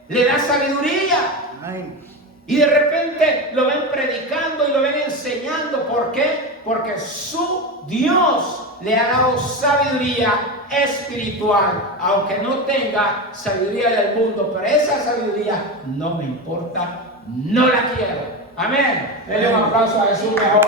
le da sabiduría. Amén. Y de repente lo ven predicando y lo ven enseñando. ¿Por qué? Porque su Dios le ha dado sabiduría espiritual, aunque no tenga sabiduría del mundo. Pero esa sabiduría no me importa, no la quiero. Amén. Denle un aplauso a Jesús mejor.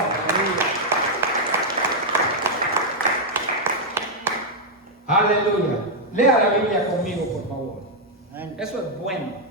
Aleluya. Lea la Biblia conmigo, por favor. Amén. Eso es bueno.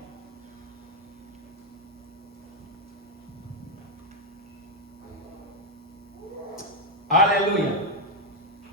Aleluya.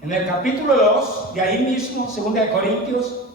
En el capítulo 2, de ahí mismo, 2 de Corintios,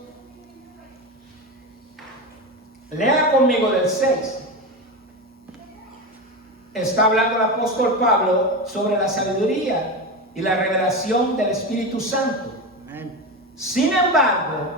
lea conmigo del 6. Está hablando el apóstol Pablo sobre la sabiduría y la revelación del Espíritu Santo. Amén. Sin embargo,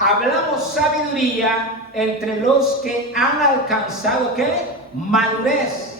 hablamos sabiduría entre los que han alcanzado ¿qué? Madurez.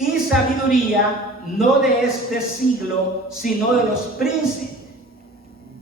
Y sabiduría no de este siglo, sino de los príncipes,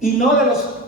y no de los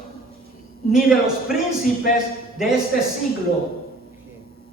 ni de los príncipes de este siglo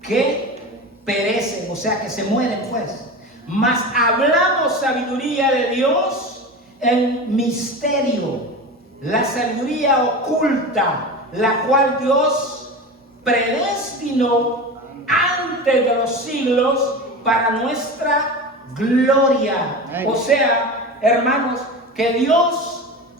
que perecen, o sea que se mueren pues. Mas hablamos sabiduría de Dios en misterio, la sabiduría oculta, la cual Dios predestinó antes de los siglos para nuestra gloria. O sea, hermanos, que Dios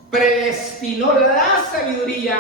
predestinó la sabiduría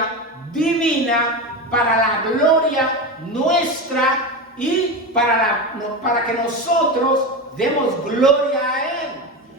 divina para la gloria nuestra y para que nosotros demos gloria a Él.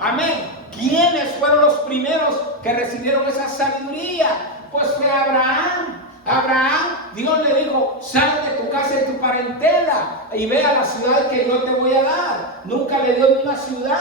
Amén. ¿Quiénes fueron los primeros que recibieron esa sabiduría? Pues fue Abraham. Abraham, Dios le dijo, sal de tu casa y tu parentela y ve a la ciudad que yo te voy a dar. Nunca le dio ni una ciudad,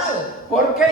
porque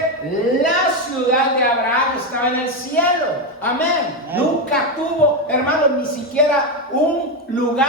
la ciudad de Abraham estaba en el cielo. Amén. Nunca tuvo, hermanos, ni siquiera un lugar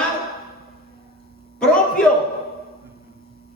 propio.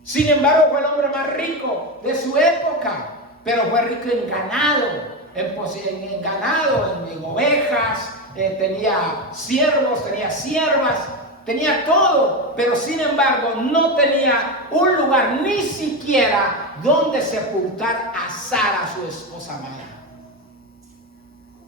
Sin embargo, fue el hombre más rico de su época, pero fue rico en ganado, en ganado, en ovejas. Tenía siervos, tenía siervas, tenía todo, pero sin embargo no tenía un lugar ni siquiera donde sepultar a Sara, su esposa amada.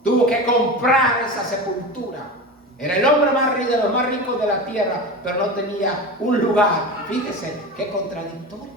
Tuvo que comprar esa sepultura. Era el hombre más rico, de los más ricos de la tierra, pero no tenía un lugar. Fíjese qué contradictorio.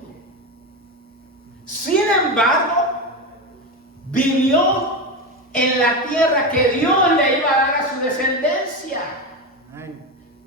Sin embargo, vivió en la tierra que Dios le iba a dar a su descendencia.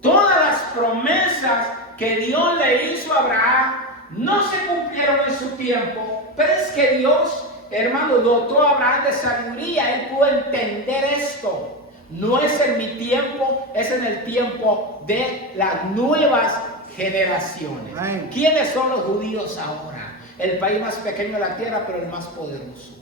Todas las promesas que Dios le hizo a Abraham no se cumplieron en su tiempo, pero es que Dios, hermano, dotó a Abraham de sabiduría. Él pudo entender esto. No es en mi tiempo, es en el tiempo de las nuevas generaciones. ¿Quiénes son los judíos ahora? El país más pequeño de la tierra, pero el más poderoso.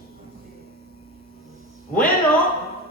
Bueno,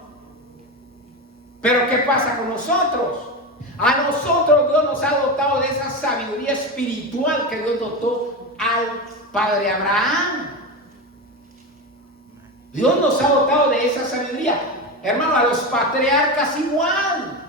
pero ¿qué pasa con nosotros? A nosotros Dios nos ha dotado de esa sabiduría espiritual que Dios dotó al padre Abraham. Dios nos ha dotado de esa sabiduría. Hermano, a los patriarcas igual.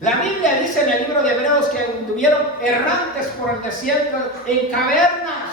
La Biblia dice en el libro de Hebreos que anduvieron errantes por el desierto en cavernas,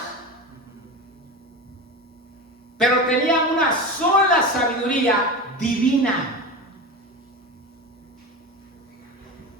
pero tenían una sola sabiduría divina.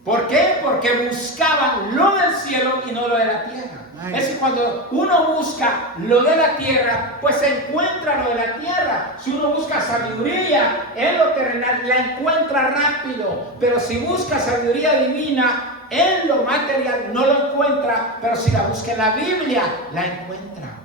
¿Por qué? Porque buscaban lo del cielo y no lo de la tierra. Es que cuando uno busca lo de la tierra, pues se encuentra lo de la tierra. Si uno busca sabiduría en lo terrenal, la encuentra rápido. Pero si busca sabiduría divina en lo material, no lo encuentra. Pero si la busca en la Biblia, la encuentra.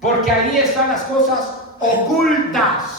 Porque ahí están las cosas ocultas.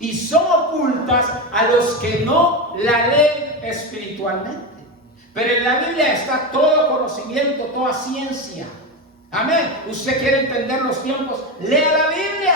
Y son ocultas a los que no la leen espiritualmente. Pero en la Biblia está todo conocimiento, toda ciencia. Amén. Usted quiere entender los tiempos, lea la Biblia.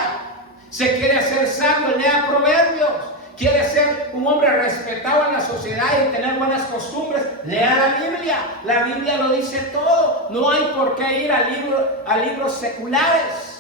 Se quiere hacer sabio, lea Proverbios. Quiere ser un hombre respetado en la sociedad y tener buenas costumbres, lea la Biblia. La Biblia lo dice todo. No hay por qué ir a libros seculares.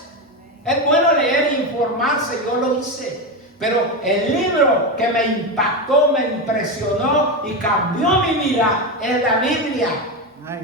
Es bueno leer e informarse, yo lo hice. Pero el libro que me impactó, me impresionó y cambió mi vida es la Biblia.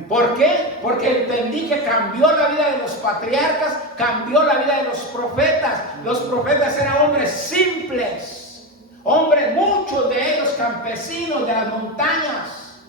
¿Por qué? Porque entendí que cambió la vida de los patriarcas, cambió la vida de los profetas. Los profetas eran hombres simples, hombres, muchos de ellos campesinos de las montañas.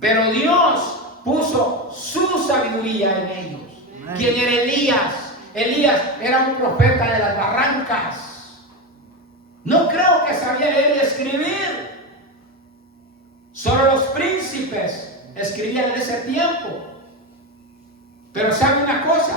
Pero Dios puso su sabiduría en ellos. ¿Quién era Elías? Elías era un profeta de las barrancas. No creo que sabía leer y escribir. Solo los príncipes escribían en ese tiempo. Pero ¿sabe una cosa?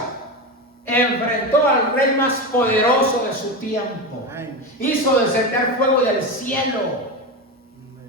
enfrentó al rey más poderoso de su tiempo. Hizo descender fuego del cielo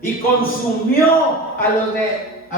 y consumió a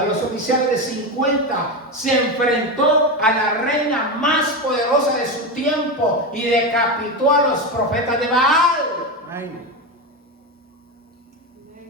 los oficiales de 50. Se enfrentó a la reina más poderosa de su tiempo y decapitó a los profetas de Baal.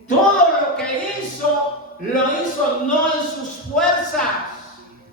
Todo lo que hizo, lo hizo no en sus fuerzas.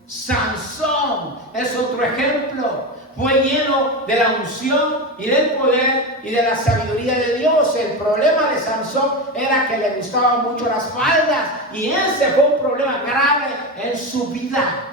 Sansón es otro ejemplo. Fue lleno de la unción y del poder y de la sabiduría de Dios. El problema de Sansón era que le gustaban mucho las faldas, y ese fue un problema grave en su vida.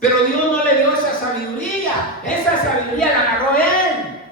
Pero Dios no le dio esa sabiduría la agarró él.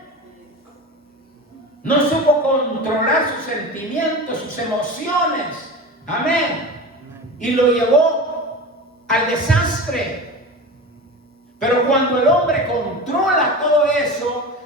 No supo controlar sus sentimientos, sus emociones. Amén. Y lo llevó al desastre. Pero cuando el hombre controla todo eso,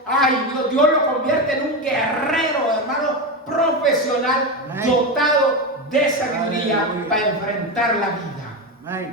Dios lo convierte en un guerrero, hermano, profesional, dotado de sabiduría para enfrentar la vida.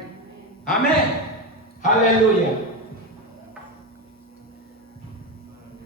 Amén. Aleluya.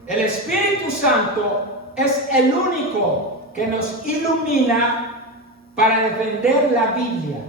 El Espíritu Santo es el único que nos ilumina para defender la Biblia.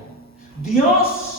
Dios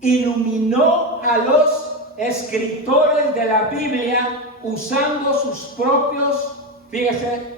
iluminó a los escritores de la Biblia usando sus propios, fíjese,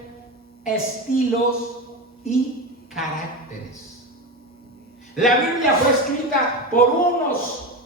estilos y caracteres. La Biblia fue escrita por unos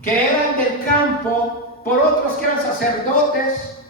que eran del campo, por otros que eran sacerdotes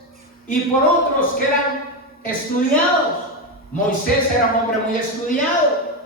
y por otros que eran estudiados. Moisés era un hombre muy estudiado,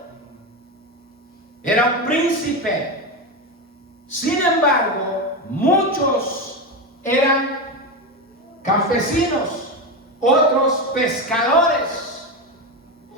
era un príncipe. Sin embargo, muchos eran campesinos, otros pescadores,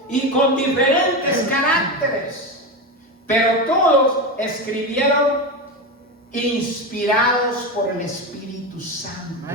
y con diferentes caracteres, pero todos escribieron inspirados por el Espíritu Santo.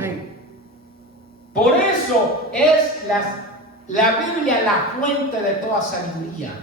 Por eso es la Biblia la fuente de toda sabiduría.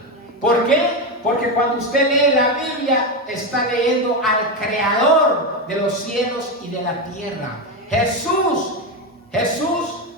¿Por qué? Porque cuando usted lee la Biblia, está leyendo al Creador de los cielos y de la tierra. Jesús,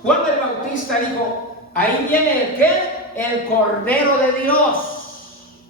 Juan el Bautista dijo, ahí viene el ¿qué? El Cordero de Dios.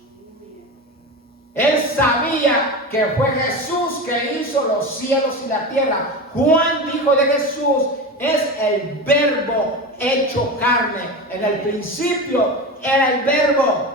Él sabía que fue Jesús que hizo los cielos y la tierra. Juan dijo de Jesús, es el Verbo hecho carne. En el principio era el Verbo.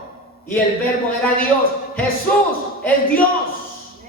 Y el Verbo era Dios. Jesús es Dios.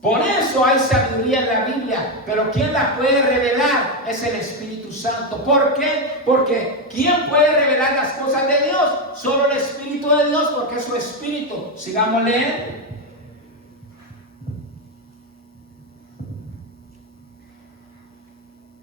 Por eso hay sabiduría en la Biblia. Pero quien la puede revelar es el Espíritu Santo. ¿Por qué? Porque ¿quién puede revelar las cosas de Dios? Solo el Espíritu de Dios, porque es su Espíritu. Sigamos leyendo.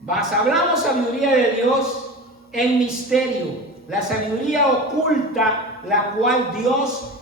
Hablamos sabiduría de Dios en misterio. La sabiduría oculta, la cual Dios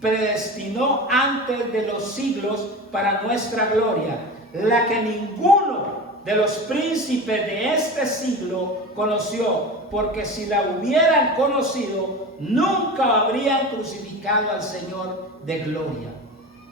predestinó antes de los siglos para nuestra gloria, la que ninguno de los príncipes de este siglo conoció, porque si la hubieran conocido, nunca habrían crucificado al Señor de gloria.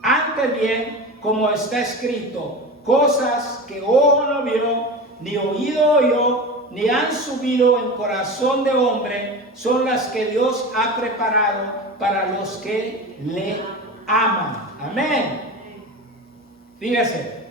Antes bien, como está escrito, cosas que ojo no vio, ni oído oyó, ni han subido en corazón de hombre, son las que Dios ha preparado para los que le aman. Amén. Fíjese,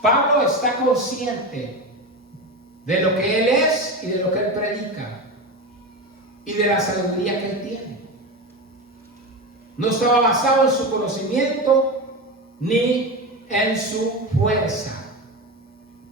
Pablo está consciente de lo que él es y de lo que él predica y de la sabiduría que él tiene. No estaba basado en su conocimiento ni en su fuerza,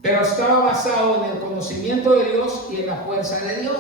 pero estaba basado en el conocimiento de Dios y en la fuerza de Dios.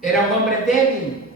Era un hombre débil,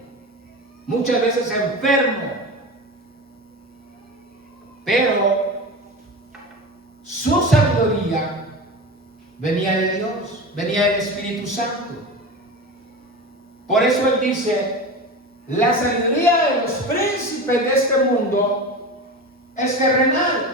muchas veces enfermo, pero su sabiduría venía de Dios, venía del Espíritu Santo. Por eso él dice, la sabiduría de los príncipes de este mundo es terrenal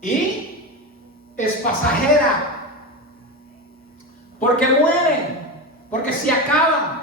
y es pasajera, porque mueren, porque se acaban,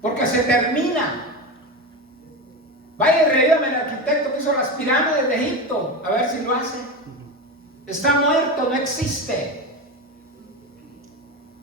porque se terminan. Vaya y revívame el arquitecto que hizo las pirámides de Egipto, a ver si lo hace. Está muerto, no existe.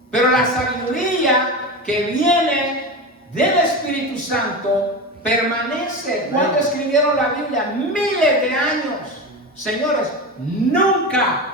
Pero la sabiduría que viene del Espíritu Santo permanece. Cuando escribieron la Biblia, miles de años. Señores, nunca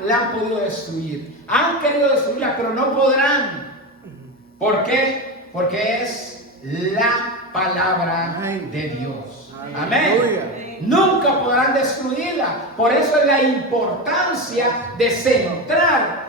la han podido destruir. Han querido destruirla, pero no podrán. ¿Por qué? Porque es la palabra de Dios. Amén. Nunca podrán destruirla. Por eso es la importancia de centrar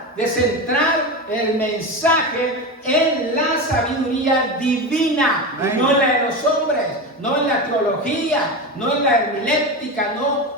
el mensaje en la sabiduría divina, y no en la de los hombres, no en la teología, no en la hermenéutica, no.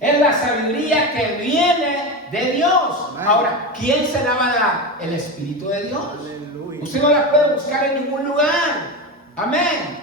Es la sabiduría que viene de Dios. Ahora, ¿quién se la va a dar? El Espíritu de Dios. Aleluya. Usted no la puede buscar en ningún lugar. Amén.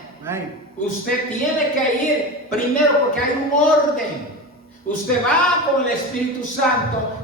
Usted tiene que ir primero porque hay un orden. Usted va con el Espíritu Santo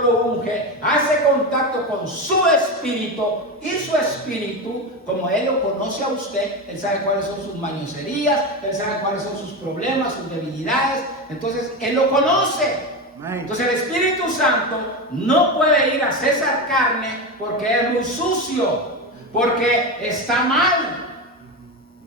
lo unge, hace contacto con su espíritu, y su espíritu, como Él lo conoce a usted, Él sabe cuáles son sus mañoserías, Él sabe cuáles son sus problemas, sus debilidades, entonces Él lo conoce. Entonces el Espíritu Santo no puede ir a César carne porque es muy sucio, porque está mal.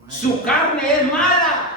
Su carne es mala.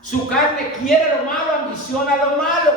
Su carne quiere lo malo, ambiciona lo malo.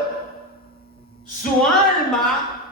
Su alma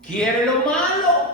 quiere lo malo.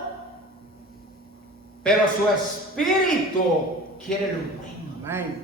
Pero su espíritu quiere lo bueno.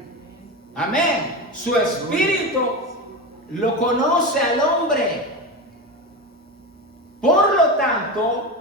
Amén. Su espíritu lo conoce al hombre. Por lo tanto,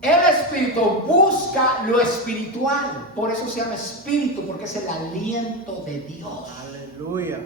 el espíritu busca lo espiritual. Por eso se llama espíritu, porque es el aliento de Dios. Aleluya.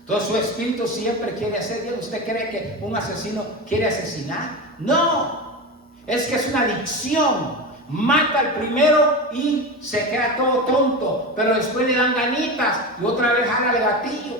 Entonces su espíritu siempre quiere hacer bien. ¿Usted cree que un asesino quiere asesinar? No. Es que es una adicción. Mata al primero y se queda todo tonto. Pero después le dan ganitas y otra vez jala el gatillo.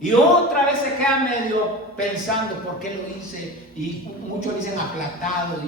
Y otra vez se queda medio pensando por qué lo hice. Y muchos dicen aplatado.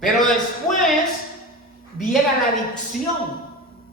Pero después llega la adicción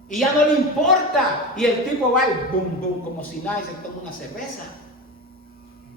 y ya no le importa. Y el tipo va y bum, bum, como si nada, y se toma una cerveza.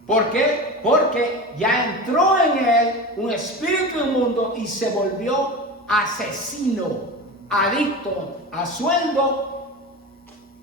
¿Por qué? Porque ya entró en él un espíritu inmundo y se volvió asesino, adicto a sueldo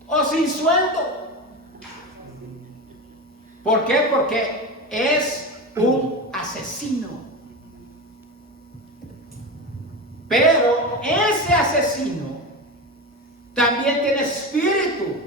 o sin sueldo. ¿Por qué? Porque es un asesino. Pero ese asesino también tiene espíritu.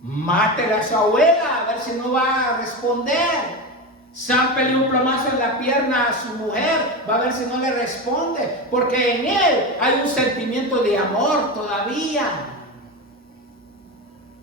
Mátele a su abuela, a ver si no va a responder. Zámpele un plomazo en la pierna a su mujer, va a ver si no le responde. Porque en él hay un sentimiento de amor todavía.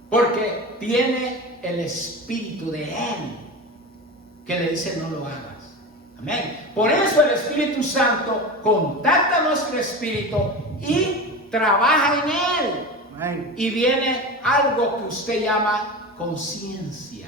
Porque tiene el espíritu de él que le dice no lo hagas. Amén. Por eso el Espíritu Santo contacta nuestro espíritu y trabaja en él. Amén. Y viene algo que usted llama conciencia.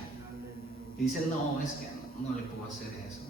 Y dice, no, es que no le puedo hacer eso.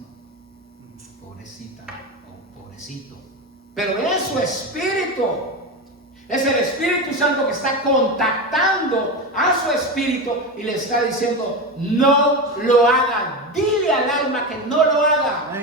Pobrecita o pobrecito. Pero es su espíritu. Es el Espíritu Santo que está contactando a su espíritu y le está diciendo, no lo haga. Dile al alma que no lo haga.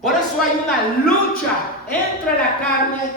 Por eso hay una lucha entre la carne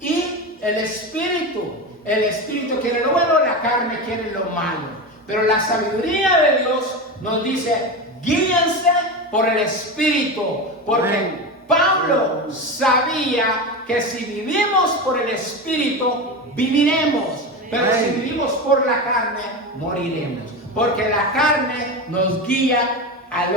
y el espíritu. El espíritu quiere lo bueno, la carne quiere lo malo. Pero la sabiduría de Dios nos dice, guíense por el espíritu. Porque Pablo sabía que si vivimos por el espíritu, viviremos. Pero si vivimos por la carne, moriremos. Porque la carne nos guía al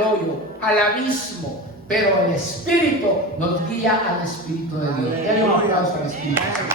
hoyo, al abismo. Pero el espíritu nos guía al espíritu de Dios. Denle un aplauso al Espíritu Santo.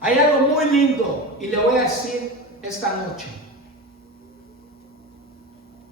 Hay algo muy lindo y le voy a decir esta noche.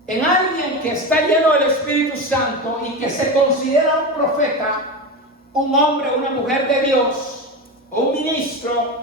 En alguien que está lleno del Espíritu Santo y que se considera un profeta, un hombre, una mujer de Dios o un ministro,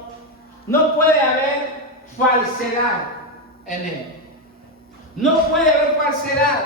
no puede haber falsedad en él. No puede haber falsedad,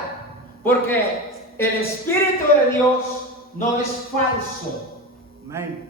porque el Espíritu de Dios no es falso. Amén.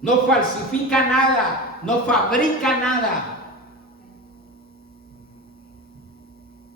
No falsifica nada, no fabrica nada.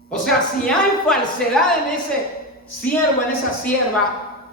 O sea, si hay falsedad en ese siervo, en esa sierva,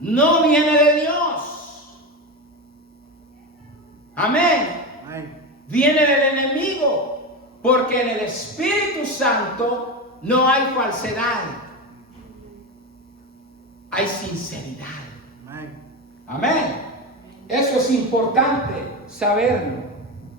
no viene de Dios. Amén. Amén. Viene del enemigo, porque en el Espíritu Santo no hay falsedad, hay sinceridad. Amén. Amén. Eso es importante saberlo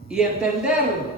y entenderlo.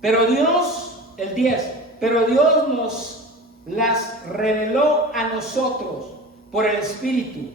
Pero Dios, el 10, pero Dios nos las reveló a nosotros por el Espíritu,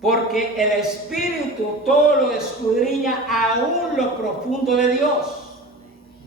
porque el Espíritu todo lo escudriña aún lo profundo de Dios.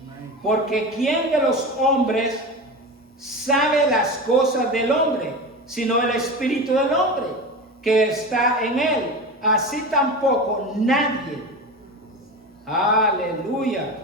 Amén. Porque ¿quién de los hombres sabe las cosas del hombre, sino el Espíritu del hombre que está en él? Así tampoco nadie, aleluya,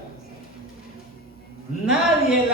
nadie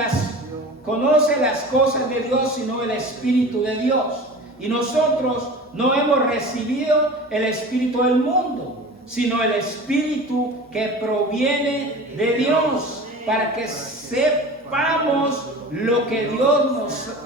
conoce las cosas de Dios sino el Espíritu de Dios. Y nosotros no hemos recibido el espíritu del mundo, sino el Espíritu que proviene de Dios, para que sepamos lo que Dios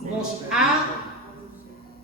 nos ha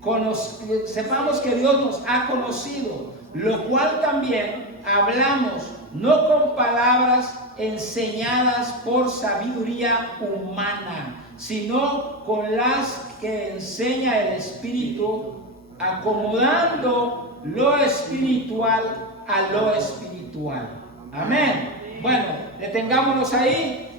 conocido, sepamos que Dios nos ha conocido, lo cual también hablamos, no con palabras enseñadas por sabiduría humana, sino con las que enseña el Espíritu, acomodando lo espiritual a lo espiritual. Amén. Bueno, detengámonos ahí.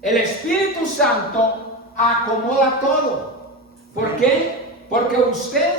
El Espíritu Santo acomoda todo. ¿Por qué? Porque usted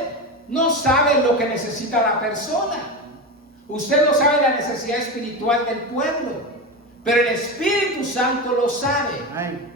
no sabe lo que necesita la persona. Usted no sabe la necesidad espiritual del pueblo, pero el Espíritu Santo lo sabe.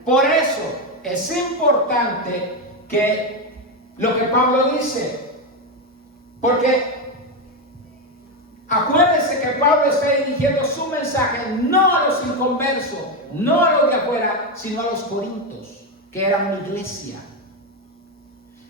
Por eso es importante que lo que Pablo dice, porque acuérdense que Pablo está dirigiendo su mensaje no a los inconversos, no a los de afuera, sino a los corintios, que eran una iglesia.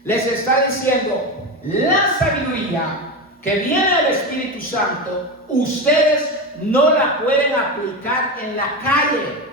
Les está diciendo, la sabiduría que viene del Espíritu Santo, ustedes no la pueden aplicar en la calle.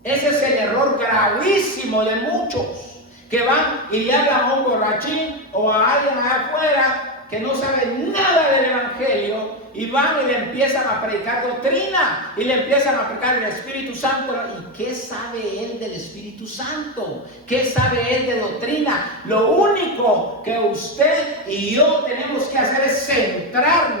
Ese es el error gravísimo de muchos que van y le hablan a un borrachín o a alguien afuera que no sabe nada del Evangelio, y van y le empiezan a predicar doctrina y le empiezan a aplicar el Espíritu Santo. ¿Y qué sabe él del Espíritu Santo? ¿Qué sabe él de doctrina? Lo único que usted y yo tenemos que hacer es centrar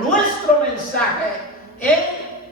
nuestro mensaje en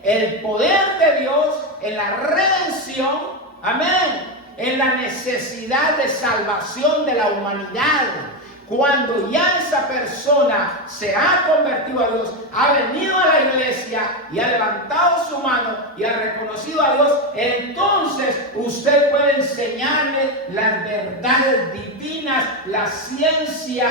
el poder de Dios, en la redención, amén, en la necesidad de salvación de la humanidad. Cuando ya esa persona se ha convertido a Dios, ha venido a la iglesia y ha levantado su mano y ha reconocido a Dios, entonces usted puede enseñarle las verdades divinas, la ciencia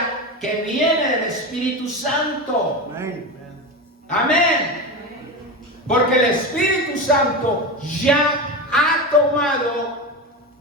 que viene del Espíritu Santo. Amén. Amén. Porque el Espíritu Santo ya ha tomado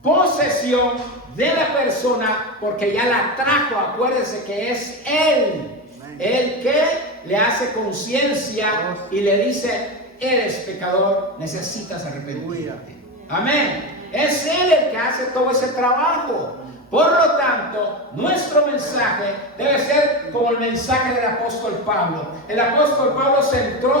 posesión de la persona, porque ya la trajo. Acuérdese que es Él el que le hace conciencia y le dice, eres pecador, necesitas arrepentirte. Amén. Es Él el que hace todo ese trabajo. Por lo tanto, nuestro mensaje debe ser como el mensaje del apóstol Pablo. El apóstol Pablo centró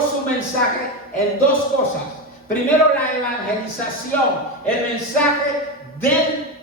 su mensaje en dos cosas. Primero, la evangelización, el mensaje del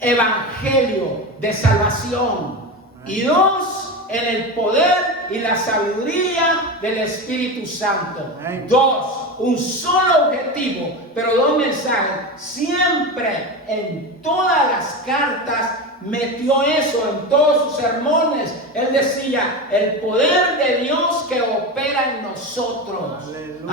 evangelio de salvación. Y dos, en el poder y la sabiduría del Espíritu Santo. Dos, un solo objetivo, pero dos mensajes. Siempre en todas las cartas metió eso, en todos sus sermones. Él decía, el poder de Dios que opera en nosotros. Aleluya.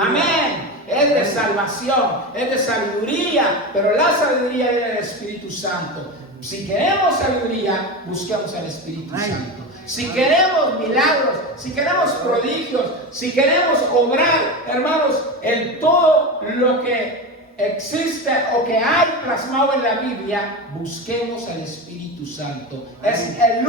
Amén. Es de salvación, es de sabiduría, pero la sabiduría viene del Espíritu Santo. Si queremos sabiduría, busquemos al Espíritu Santo. Si queremos milagros, si queremos prodigios, si queremos obrar, hermanos, en todo lo que existe o que hay plasmado en la Biblia, busquemos al Espíritu Santo. Es el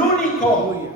único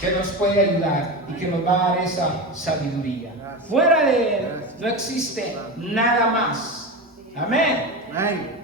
que nos puede ayudar y que nos va a dar esa sabiduría. Fuera de Él no existe nada más. Amén. Amén.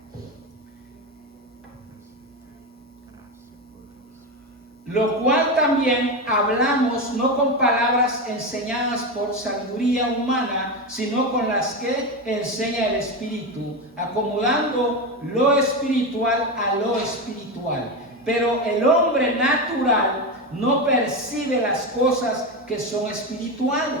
Lo cual también hablamos no con palabras enseñadas por sabiduría humana, sino con las que enseña el Espíritu, acomodando lo espiritual a lo espiritual. Pero el hombre natural no percibe las cosas que son espirituales,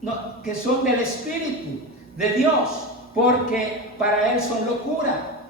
no, que son del Espíritu de Dios, porque para él son locura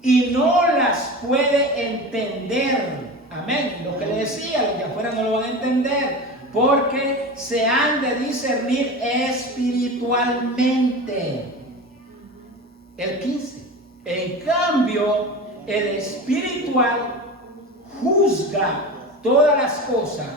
y no las puede entender. Amén. Lo que le decía, los de afuera no lo van a entender, porque se han de discernir espiritualmente. El 15. En cambio, el espiritual juzga todas las cosas,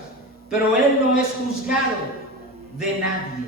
pero él no es juzgado de nadie.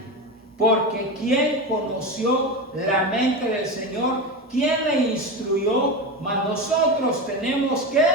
Porque ¿quién conoció la mente del Señor? ¿Quién le instruyó? Mas nosotros tenemos que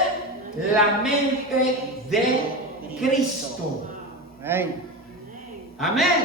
la mente de Cristo. Amén. Amén.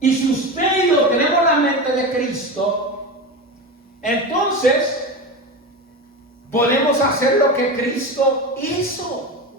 Y si usted y yo tenemos la mente de Cristo, entonces podemos hacer lo que Cristo hizo.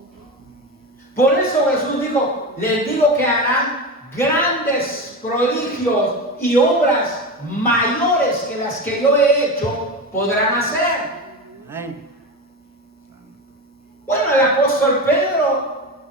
Por eso Jesús dijo, les digo que harán grandes prodigios y obras mayores que las que yo he hecho podrán hacer. Amén. Bueno, el apóstol Pedro,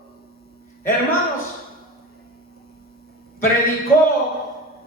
hermanos, predicó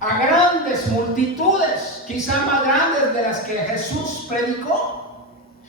a grandes multitudes, quizás más grandes de las que Jesús predicó.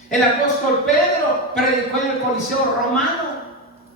El apóstol Pedro predicó en el Coliseo Romano.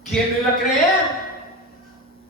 ¿Quién lo iba a creer?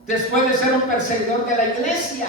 Después de ser un perseguidor de la iglesia.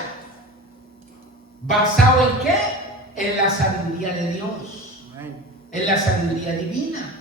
¿Basado en qué? En la sabiduría de Dios. Amén. En la sabiduría divina.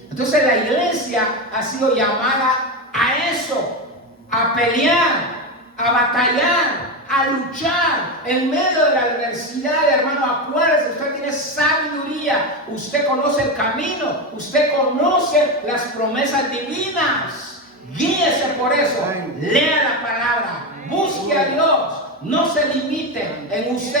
Entonces la iglesia ha sido llamada a eso, a pelear, a batallar, a luchar en medio de la adversidad. Hermano, acuérdese, usted tiene sabiduría, usted conoce el camino, usted conoce las promesas divinas. Guíese por eso, lea la palabra, busque a Dios. No se limite, en usted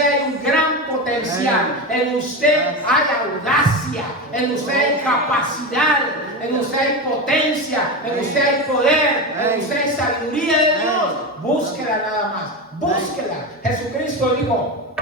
hay un gran potencial, en usted hay audacia, en usted hay capacidad, en usted hay potencia, en usted hay poder, en usted hay sabiduría de Dios. Búsquela nada más, búsquela. Jesucristo dijo,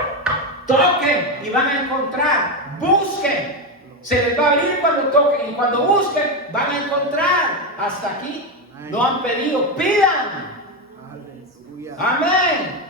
toquen y van a encontrar, busquen. Se les va a abrir cuando toquen y cuando busquen van a encontrar. Hasta aquí no han pedido, pidan. Aleluya. Amén.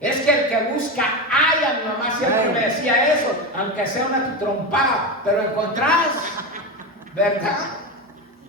Es que el que busca halla. Mi mamá siempre me decía eso, aunque sea una trompada, pero encontrás, ¿verdad?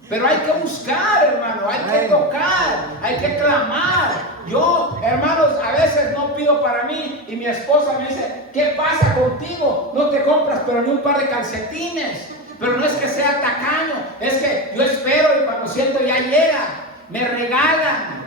Pero hay que buscar, hermano, hay que tocar, hay que clamar. Yo, hermanos, a veces no pido para mí y mi esposa me dice, ¿qué pasa contigo? No te compras pero ni un par de calcetines. Pero no es que sea tacaño, es que yo espero y cuando siento ya llega, me regalan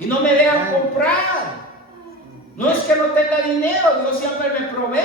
y no me dejan comprar. No es que no tenga dinero, Dios siempre me provee,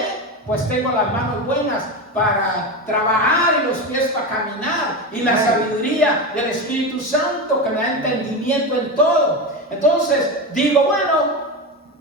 pues tengo las manos buenas para trabajar y los pies para caminar, y la sabiduría del Espíritu Santo que me da entendimiento en todo. Entonces digo, bueno,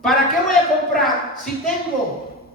¿para qué voy a comprar si tengo?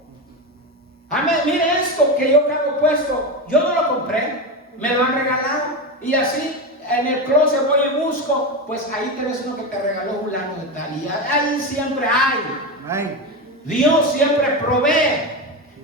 Amén. Mire esto que yo cargo puesto, yo no lo compré, me lo han regalado, y así en el closet voy y busco, pues ahí tenés uno que te regaló fulano de tal, y ahí siempre hay. Amén. Dios siempre provee.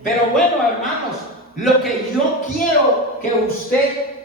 Pero bueno, hermanos, lo que yo quiero que usted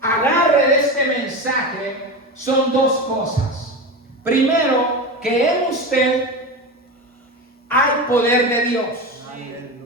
agarre de este mensaje son dos cosas. Primero, que en usted hay poder de Dios.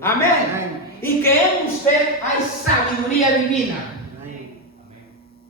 Amén. Y que en usted hay sabiduría divina.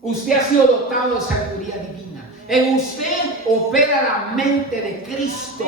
Usted ha sido dotado de sabiduría divina. En usted opera la mente de Cristo.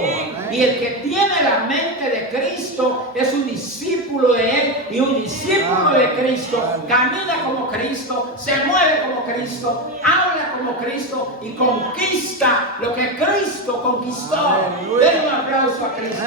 Y el que tiene la mente de Cristo es un discípulo de Él. Y un discípulo de Cristo camina como Cristo, se mueve como Cristo, habla como Cristo y conquista lo que Cristo conquistó. Denle un aplauso a Cristo.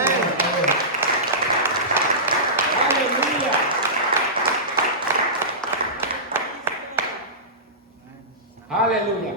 Aleluya. Aleluya.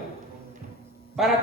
Para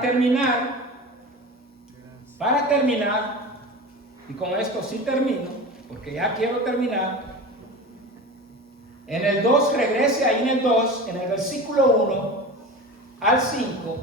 terminar, y con esto sí termino, porque ya quiero terminar. En el 2, regrese ahí en el 2, en el versículo 1 al 5,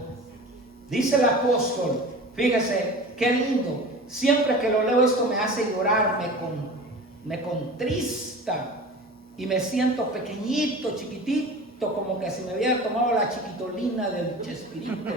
dice el apóstol, fíjese, qué lindo. Siempre que lo leo esto me hace llorar, me contrista y me siento pequeñito, chiquitito, como que si me hubiera tomado la chiquitolina del Chespirito.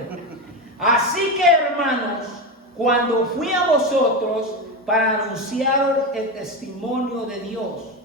Así que, hermanos, cuando fui a vosotros para anunciar el testimonio de Dios,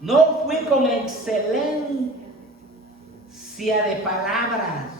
no fui con excelencia de palabras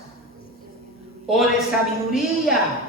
o de sabiduría.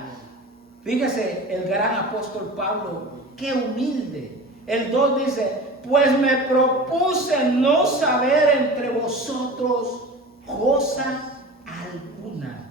Fíjese, el gran apóstol Pablo, qué humilde. El 2 dice, pues me propuse no saber entre vosotros cosa alguna,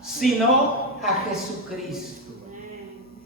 sino a Jesucristo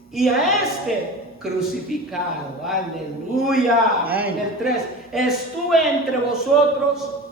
y a este crucificado. Aleluya. En el 3, estuve entre vosotros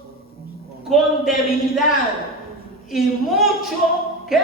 con debilidad y mucho, ¿qué?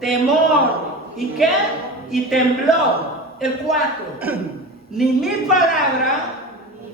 Temor. ¿Y qué? Y temblor. El 4, ni mi palabra,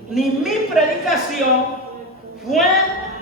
ni mi predicación fue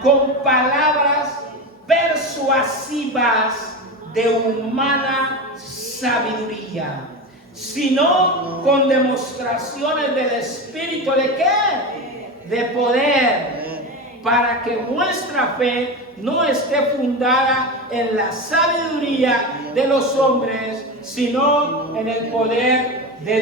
con palabras persuasivas de humana sabiduría, sino con demostraciones del Espíritu. ¿De qué? De poder, para que vuestra fe no esté fundada en la sabiduría de los hombres, sino en el poder de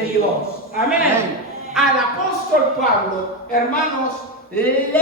Dios. Amén. Al apóstol Pablo, hermanos, le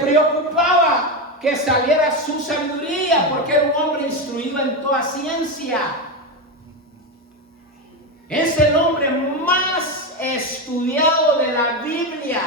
preocupaba que saliera su sabiduría, porque era un hombre instruido en toda ciencia. Es el hombre más estudiado de la Biblia.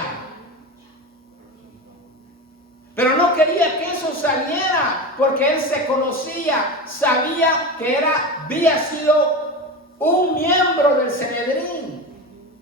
Pero no quería que eso saliera, porque él se conocía, sabía que había sido un miembro del Sanedrín,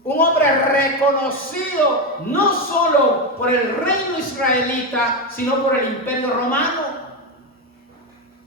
un hombre reconocido no solo por el reino israelita, sino por el imperio romano.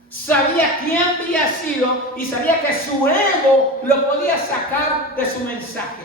Sabía quién había sido y sabía que su ego lo podía sacar de su mensaje.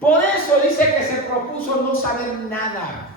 Por eso dice que se propuso no saber nada.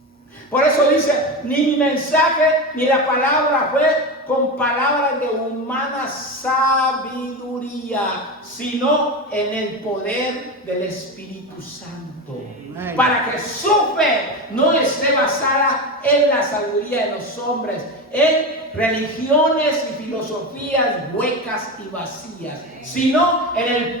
Por eso dice, ni mi mensaje ni la palabra fue con palabras de humana sabiduría, sino en el poder del Espíritu Santo. Amén. Para que su fe no esté basada en la sabiduría de los hombres, en religiones y filosofías huecas y vacías, sino en el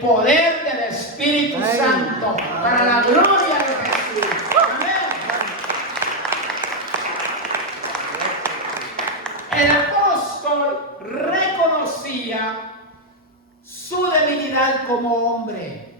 poder del Espíritu Amén. Santo, para la gloria de Jesús. Amén. El apóstol reconocía su debilidad como hombre.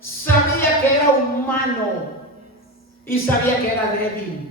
Sabía que era humano y sabía que era débil.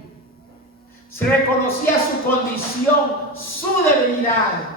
Se reconocía su condición, su debilidad.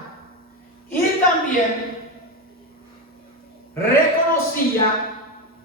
Y también reconocía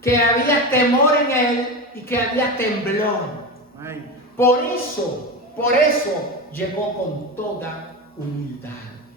que había temor en él y que había temblor. Por eso llegó con toda humildad.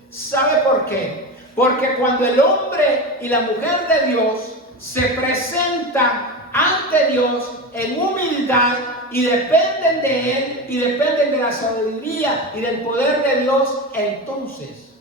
¿Sabe por qué? Porque cuando el hombre y la mujer de Dios se presentan ante Dios en humildad y dependen de Él y dependen de la sabiduría y del poder de Dios, entonces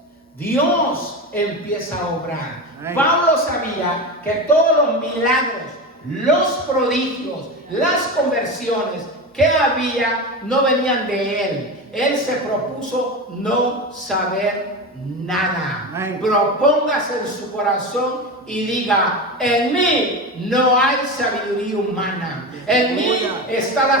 Dios empieza a obrar. Pablo sabía que todos los milagros, los prodigios, las conversiones que había no venían de él. Él se propuso no saber nada. Amén. Propóngase en su corazón y diga: en mí no hay sabiduría humana. En mí está la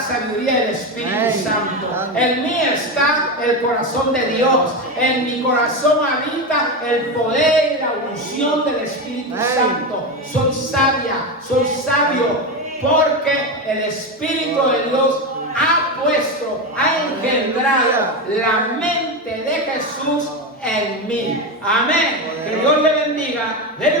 sabiduría del Espíritu Amén. Santo. Amén. En mí está el corazón de Dios. En mi corazón habita el poder y la unción del Espíritu Amén. Santo. Soy sabia, soy sabio, porque el Espíritu de Dios ha engendrado la mente de Jesús en mí. Amén. Que Dios le bendiga. Denle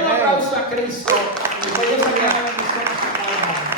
un aplauso a Cristo. Y que Dios le bendiga su palabra.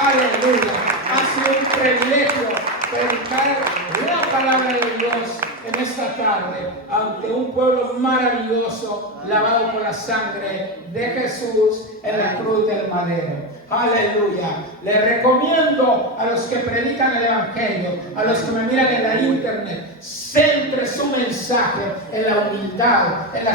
Aleluya. Ha sido un privilegio predicar la palabra de Dios en esta tarde ante un pueblo maravilloso, lavado por la sangre de Jesús en la cruz del madero. Aleluya. Les recomiendo a los que predican el Evangelio, a los que me miran en la internet, centre su mensaje en la humildad, en la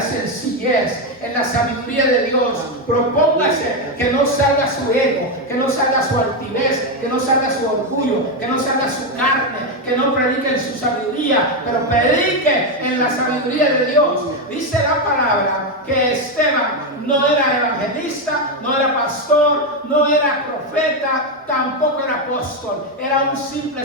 sencillez, en la sabiduría de Dios. Propóngase que no salga su ego, que no salga su altivez, que no salga su orgullo, que no salga su carne, que no predique en su sabiduría, pero predique en la sabiduría de Dios. Dice la palabra que Esteban no era evangelista, no era pastor, no era profeta, tampoco era apóstol. Era un simple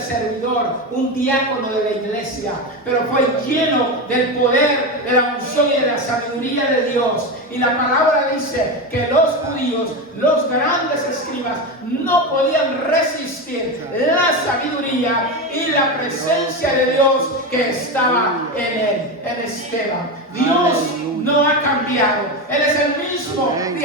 servidor, un diácono de la iglesia, pero fue lleno del poder, de la unción y de la sabiduría de Dios. Y la palabra dice que los judíos, los grandes escribas, no podían resistir la sabiduría y la presencia de Dios que estaba en él, en Esteban. Dios no ha cambiado. Él es el mismo de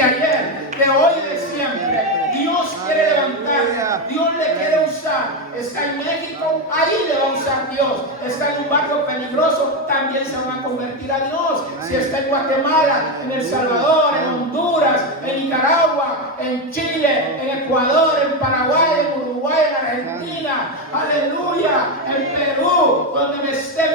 ayer, de hoy y de siempre. Dios quiere levantar, Dios le quiere usar. Está en México, ahí le va a usar Dios. Está en un barrio peligroso, también se va a convertir a Dios. Si está en Guatemala, en El Salvador, en Honduras, en Nicaragua, en Chile, en Ecuador, en Paraguay, en Uruguay, en Argentina, aleluya, en Perú, donde me esté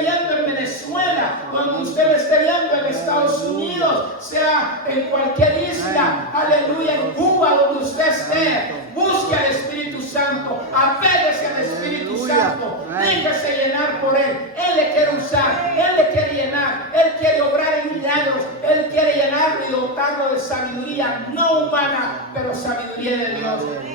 viendo, en Venezuela, donde usted me esté viendo, en Estados Unidos, sea en cualquier isla, aleluya, en Cuba, donde usted esté. Busque al Espíritu Santo, apéguese al Espíritu Santo, déjese llenar por Él. Él le quiere usar, Él le quiere llenar, Él quiere obrar en milagros, Él quiere llenarlo y dotarlo de sabiduría no humana, pero sabiduría de Dios.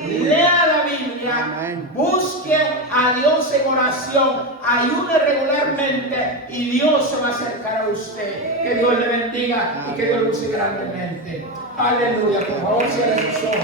Lea la Biblia, busque a Dios en oración, ayune regularmente y Dios se va a acercar a usted. Que Dios le bendiga y que Dios lo use grandemente. Aleluya. Por favor, cierre sus ojos.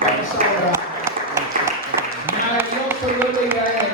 Vamos a orar. Maravilloso Dios de Israel.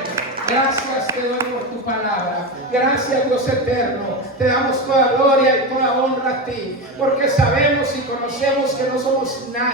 Gracias te doy por tu palabra. Gracias, Dios eterno. Te damos toda gloria y toda honra a ti, porque sabemos y conocemos que no somos nadie.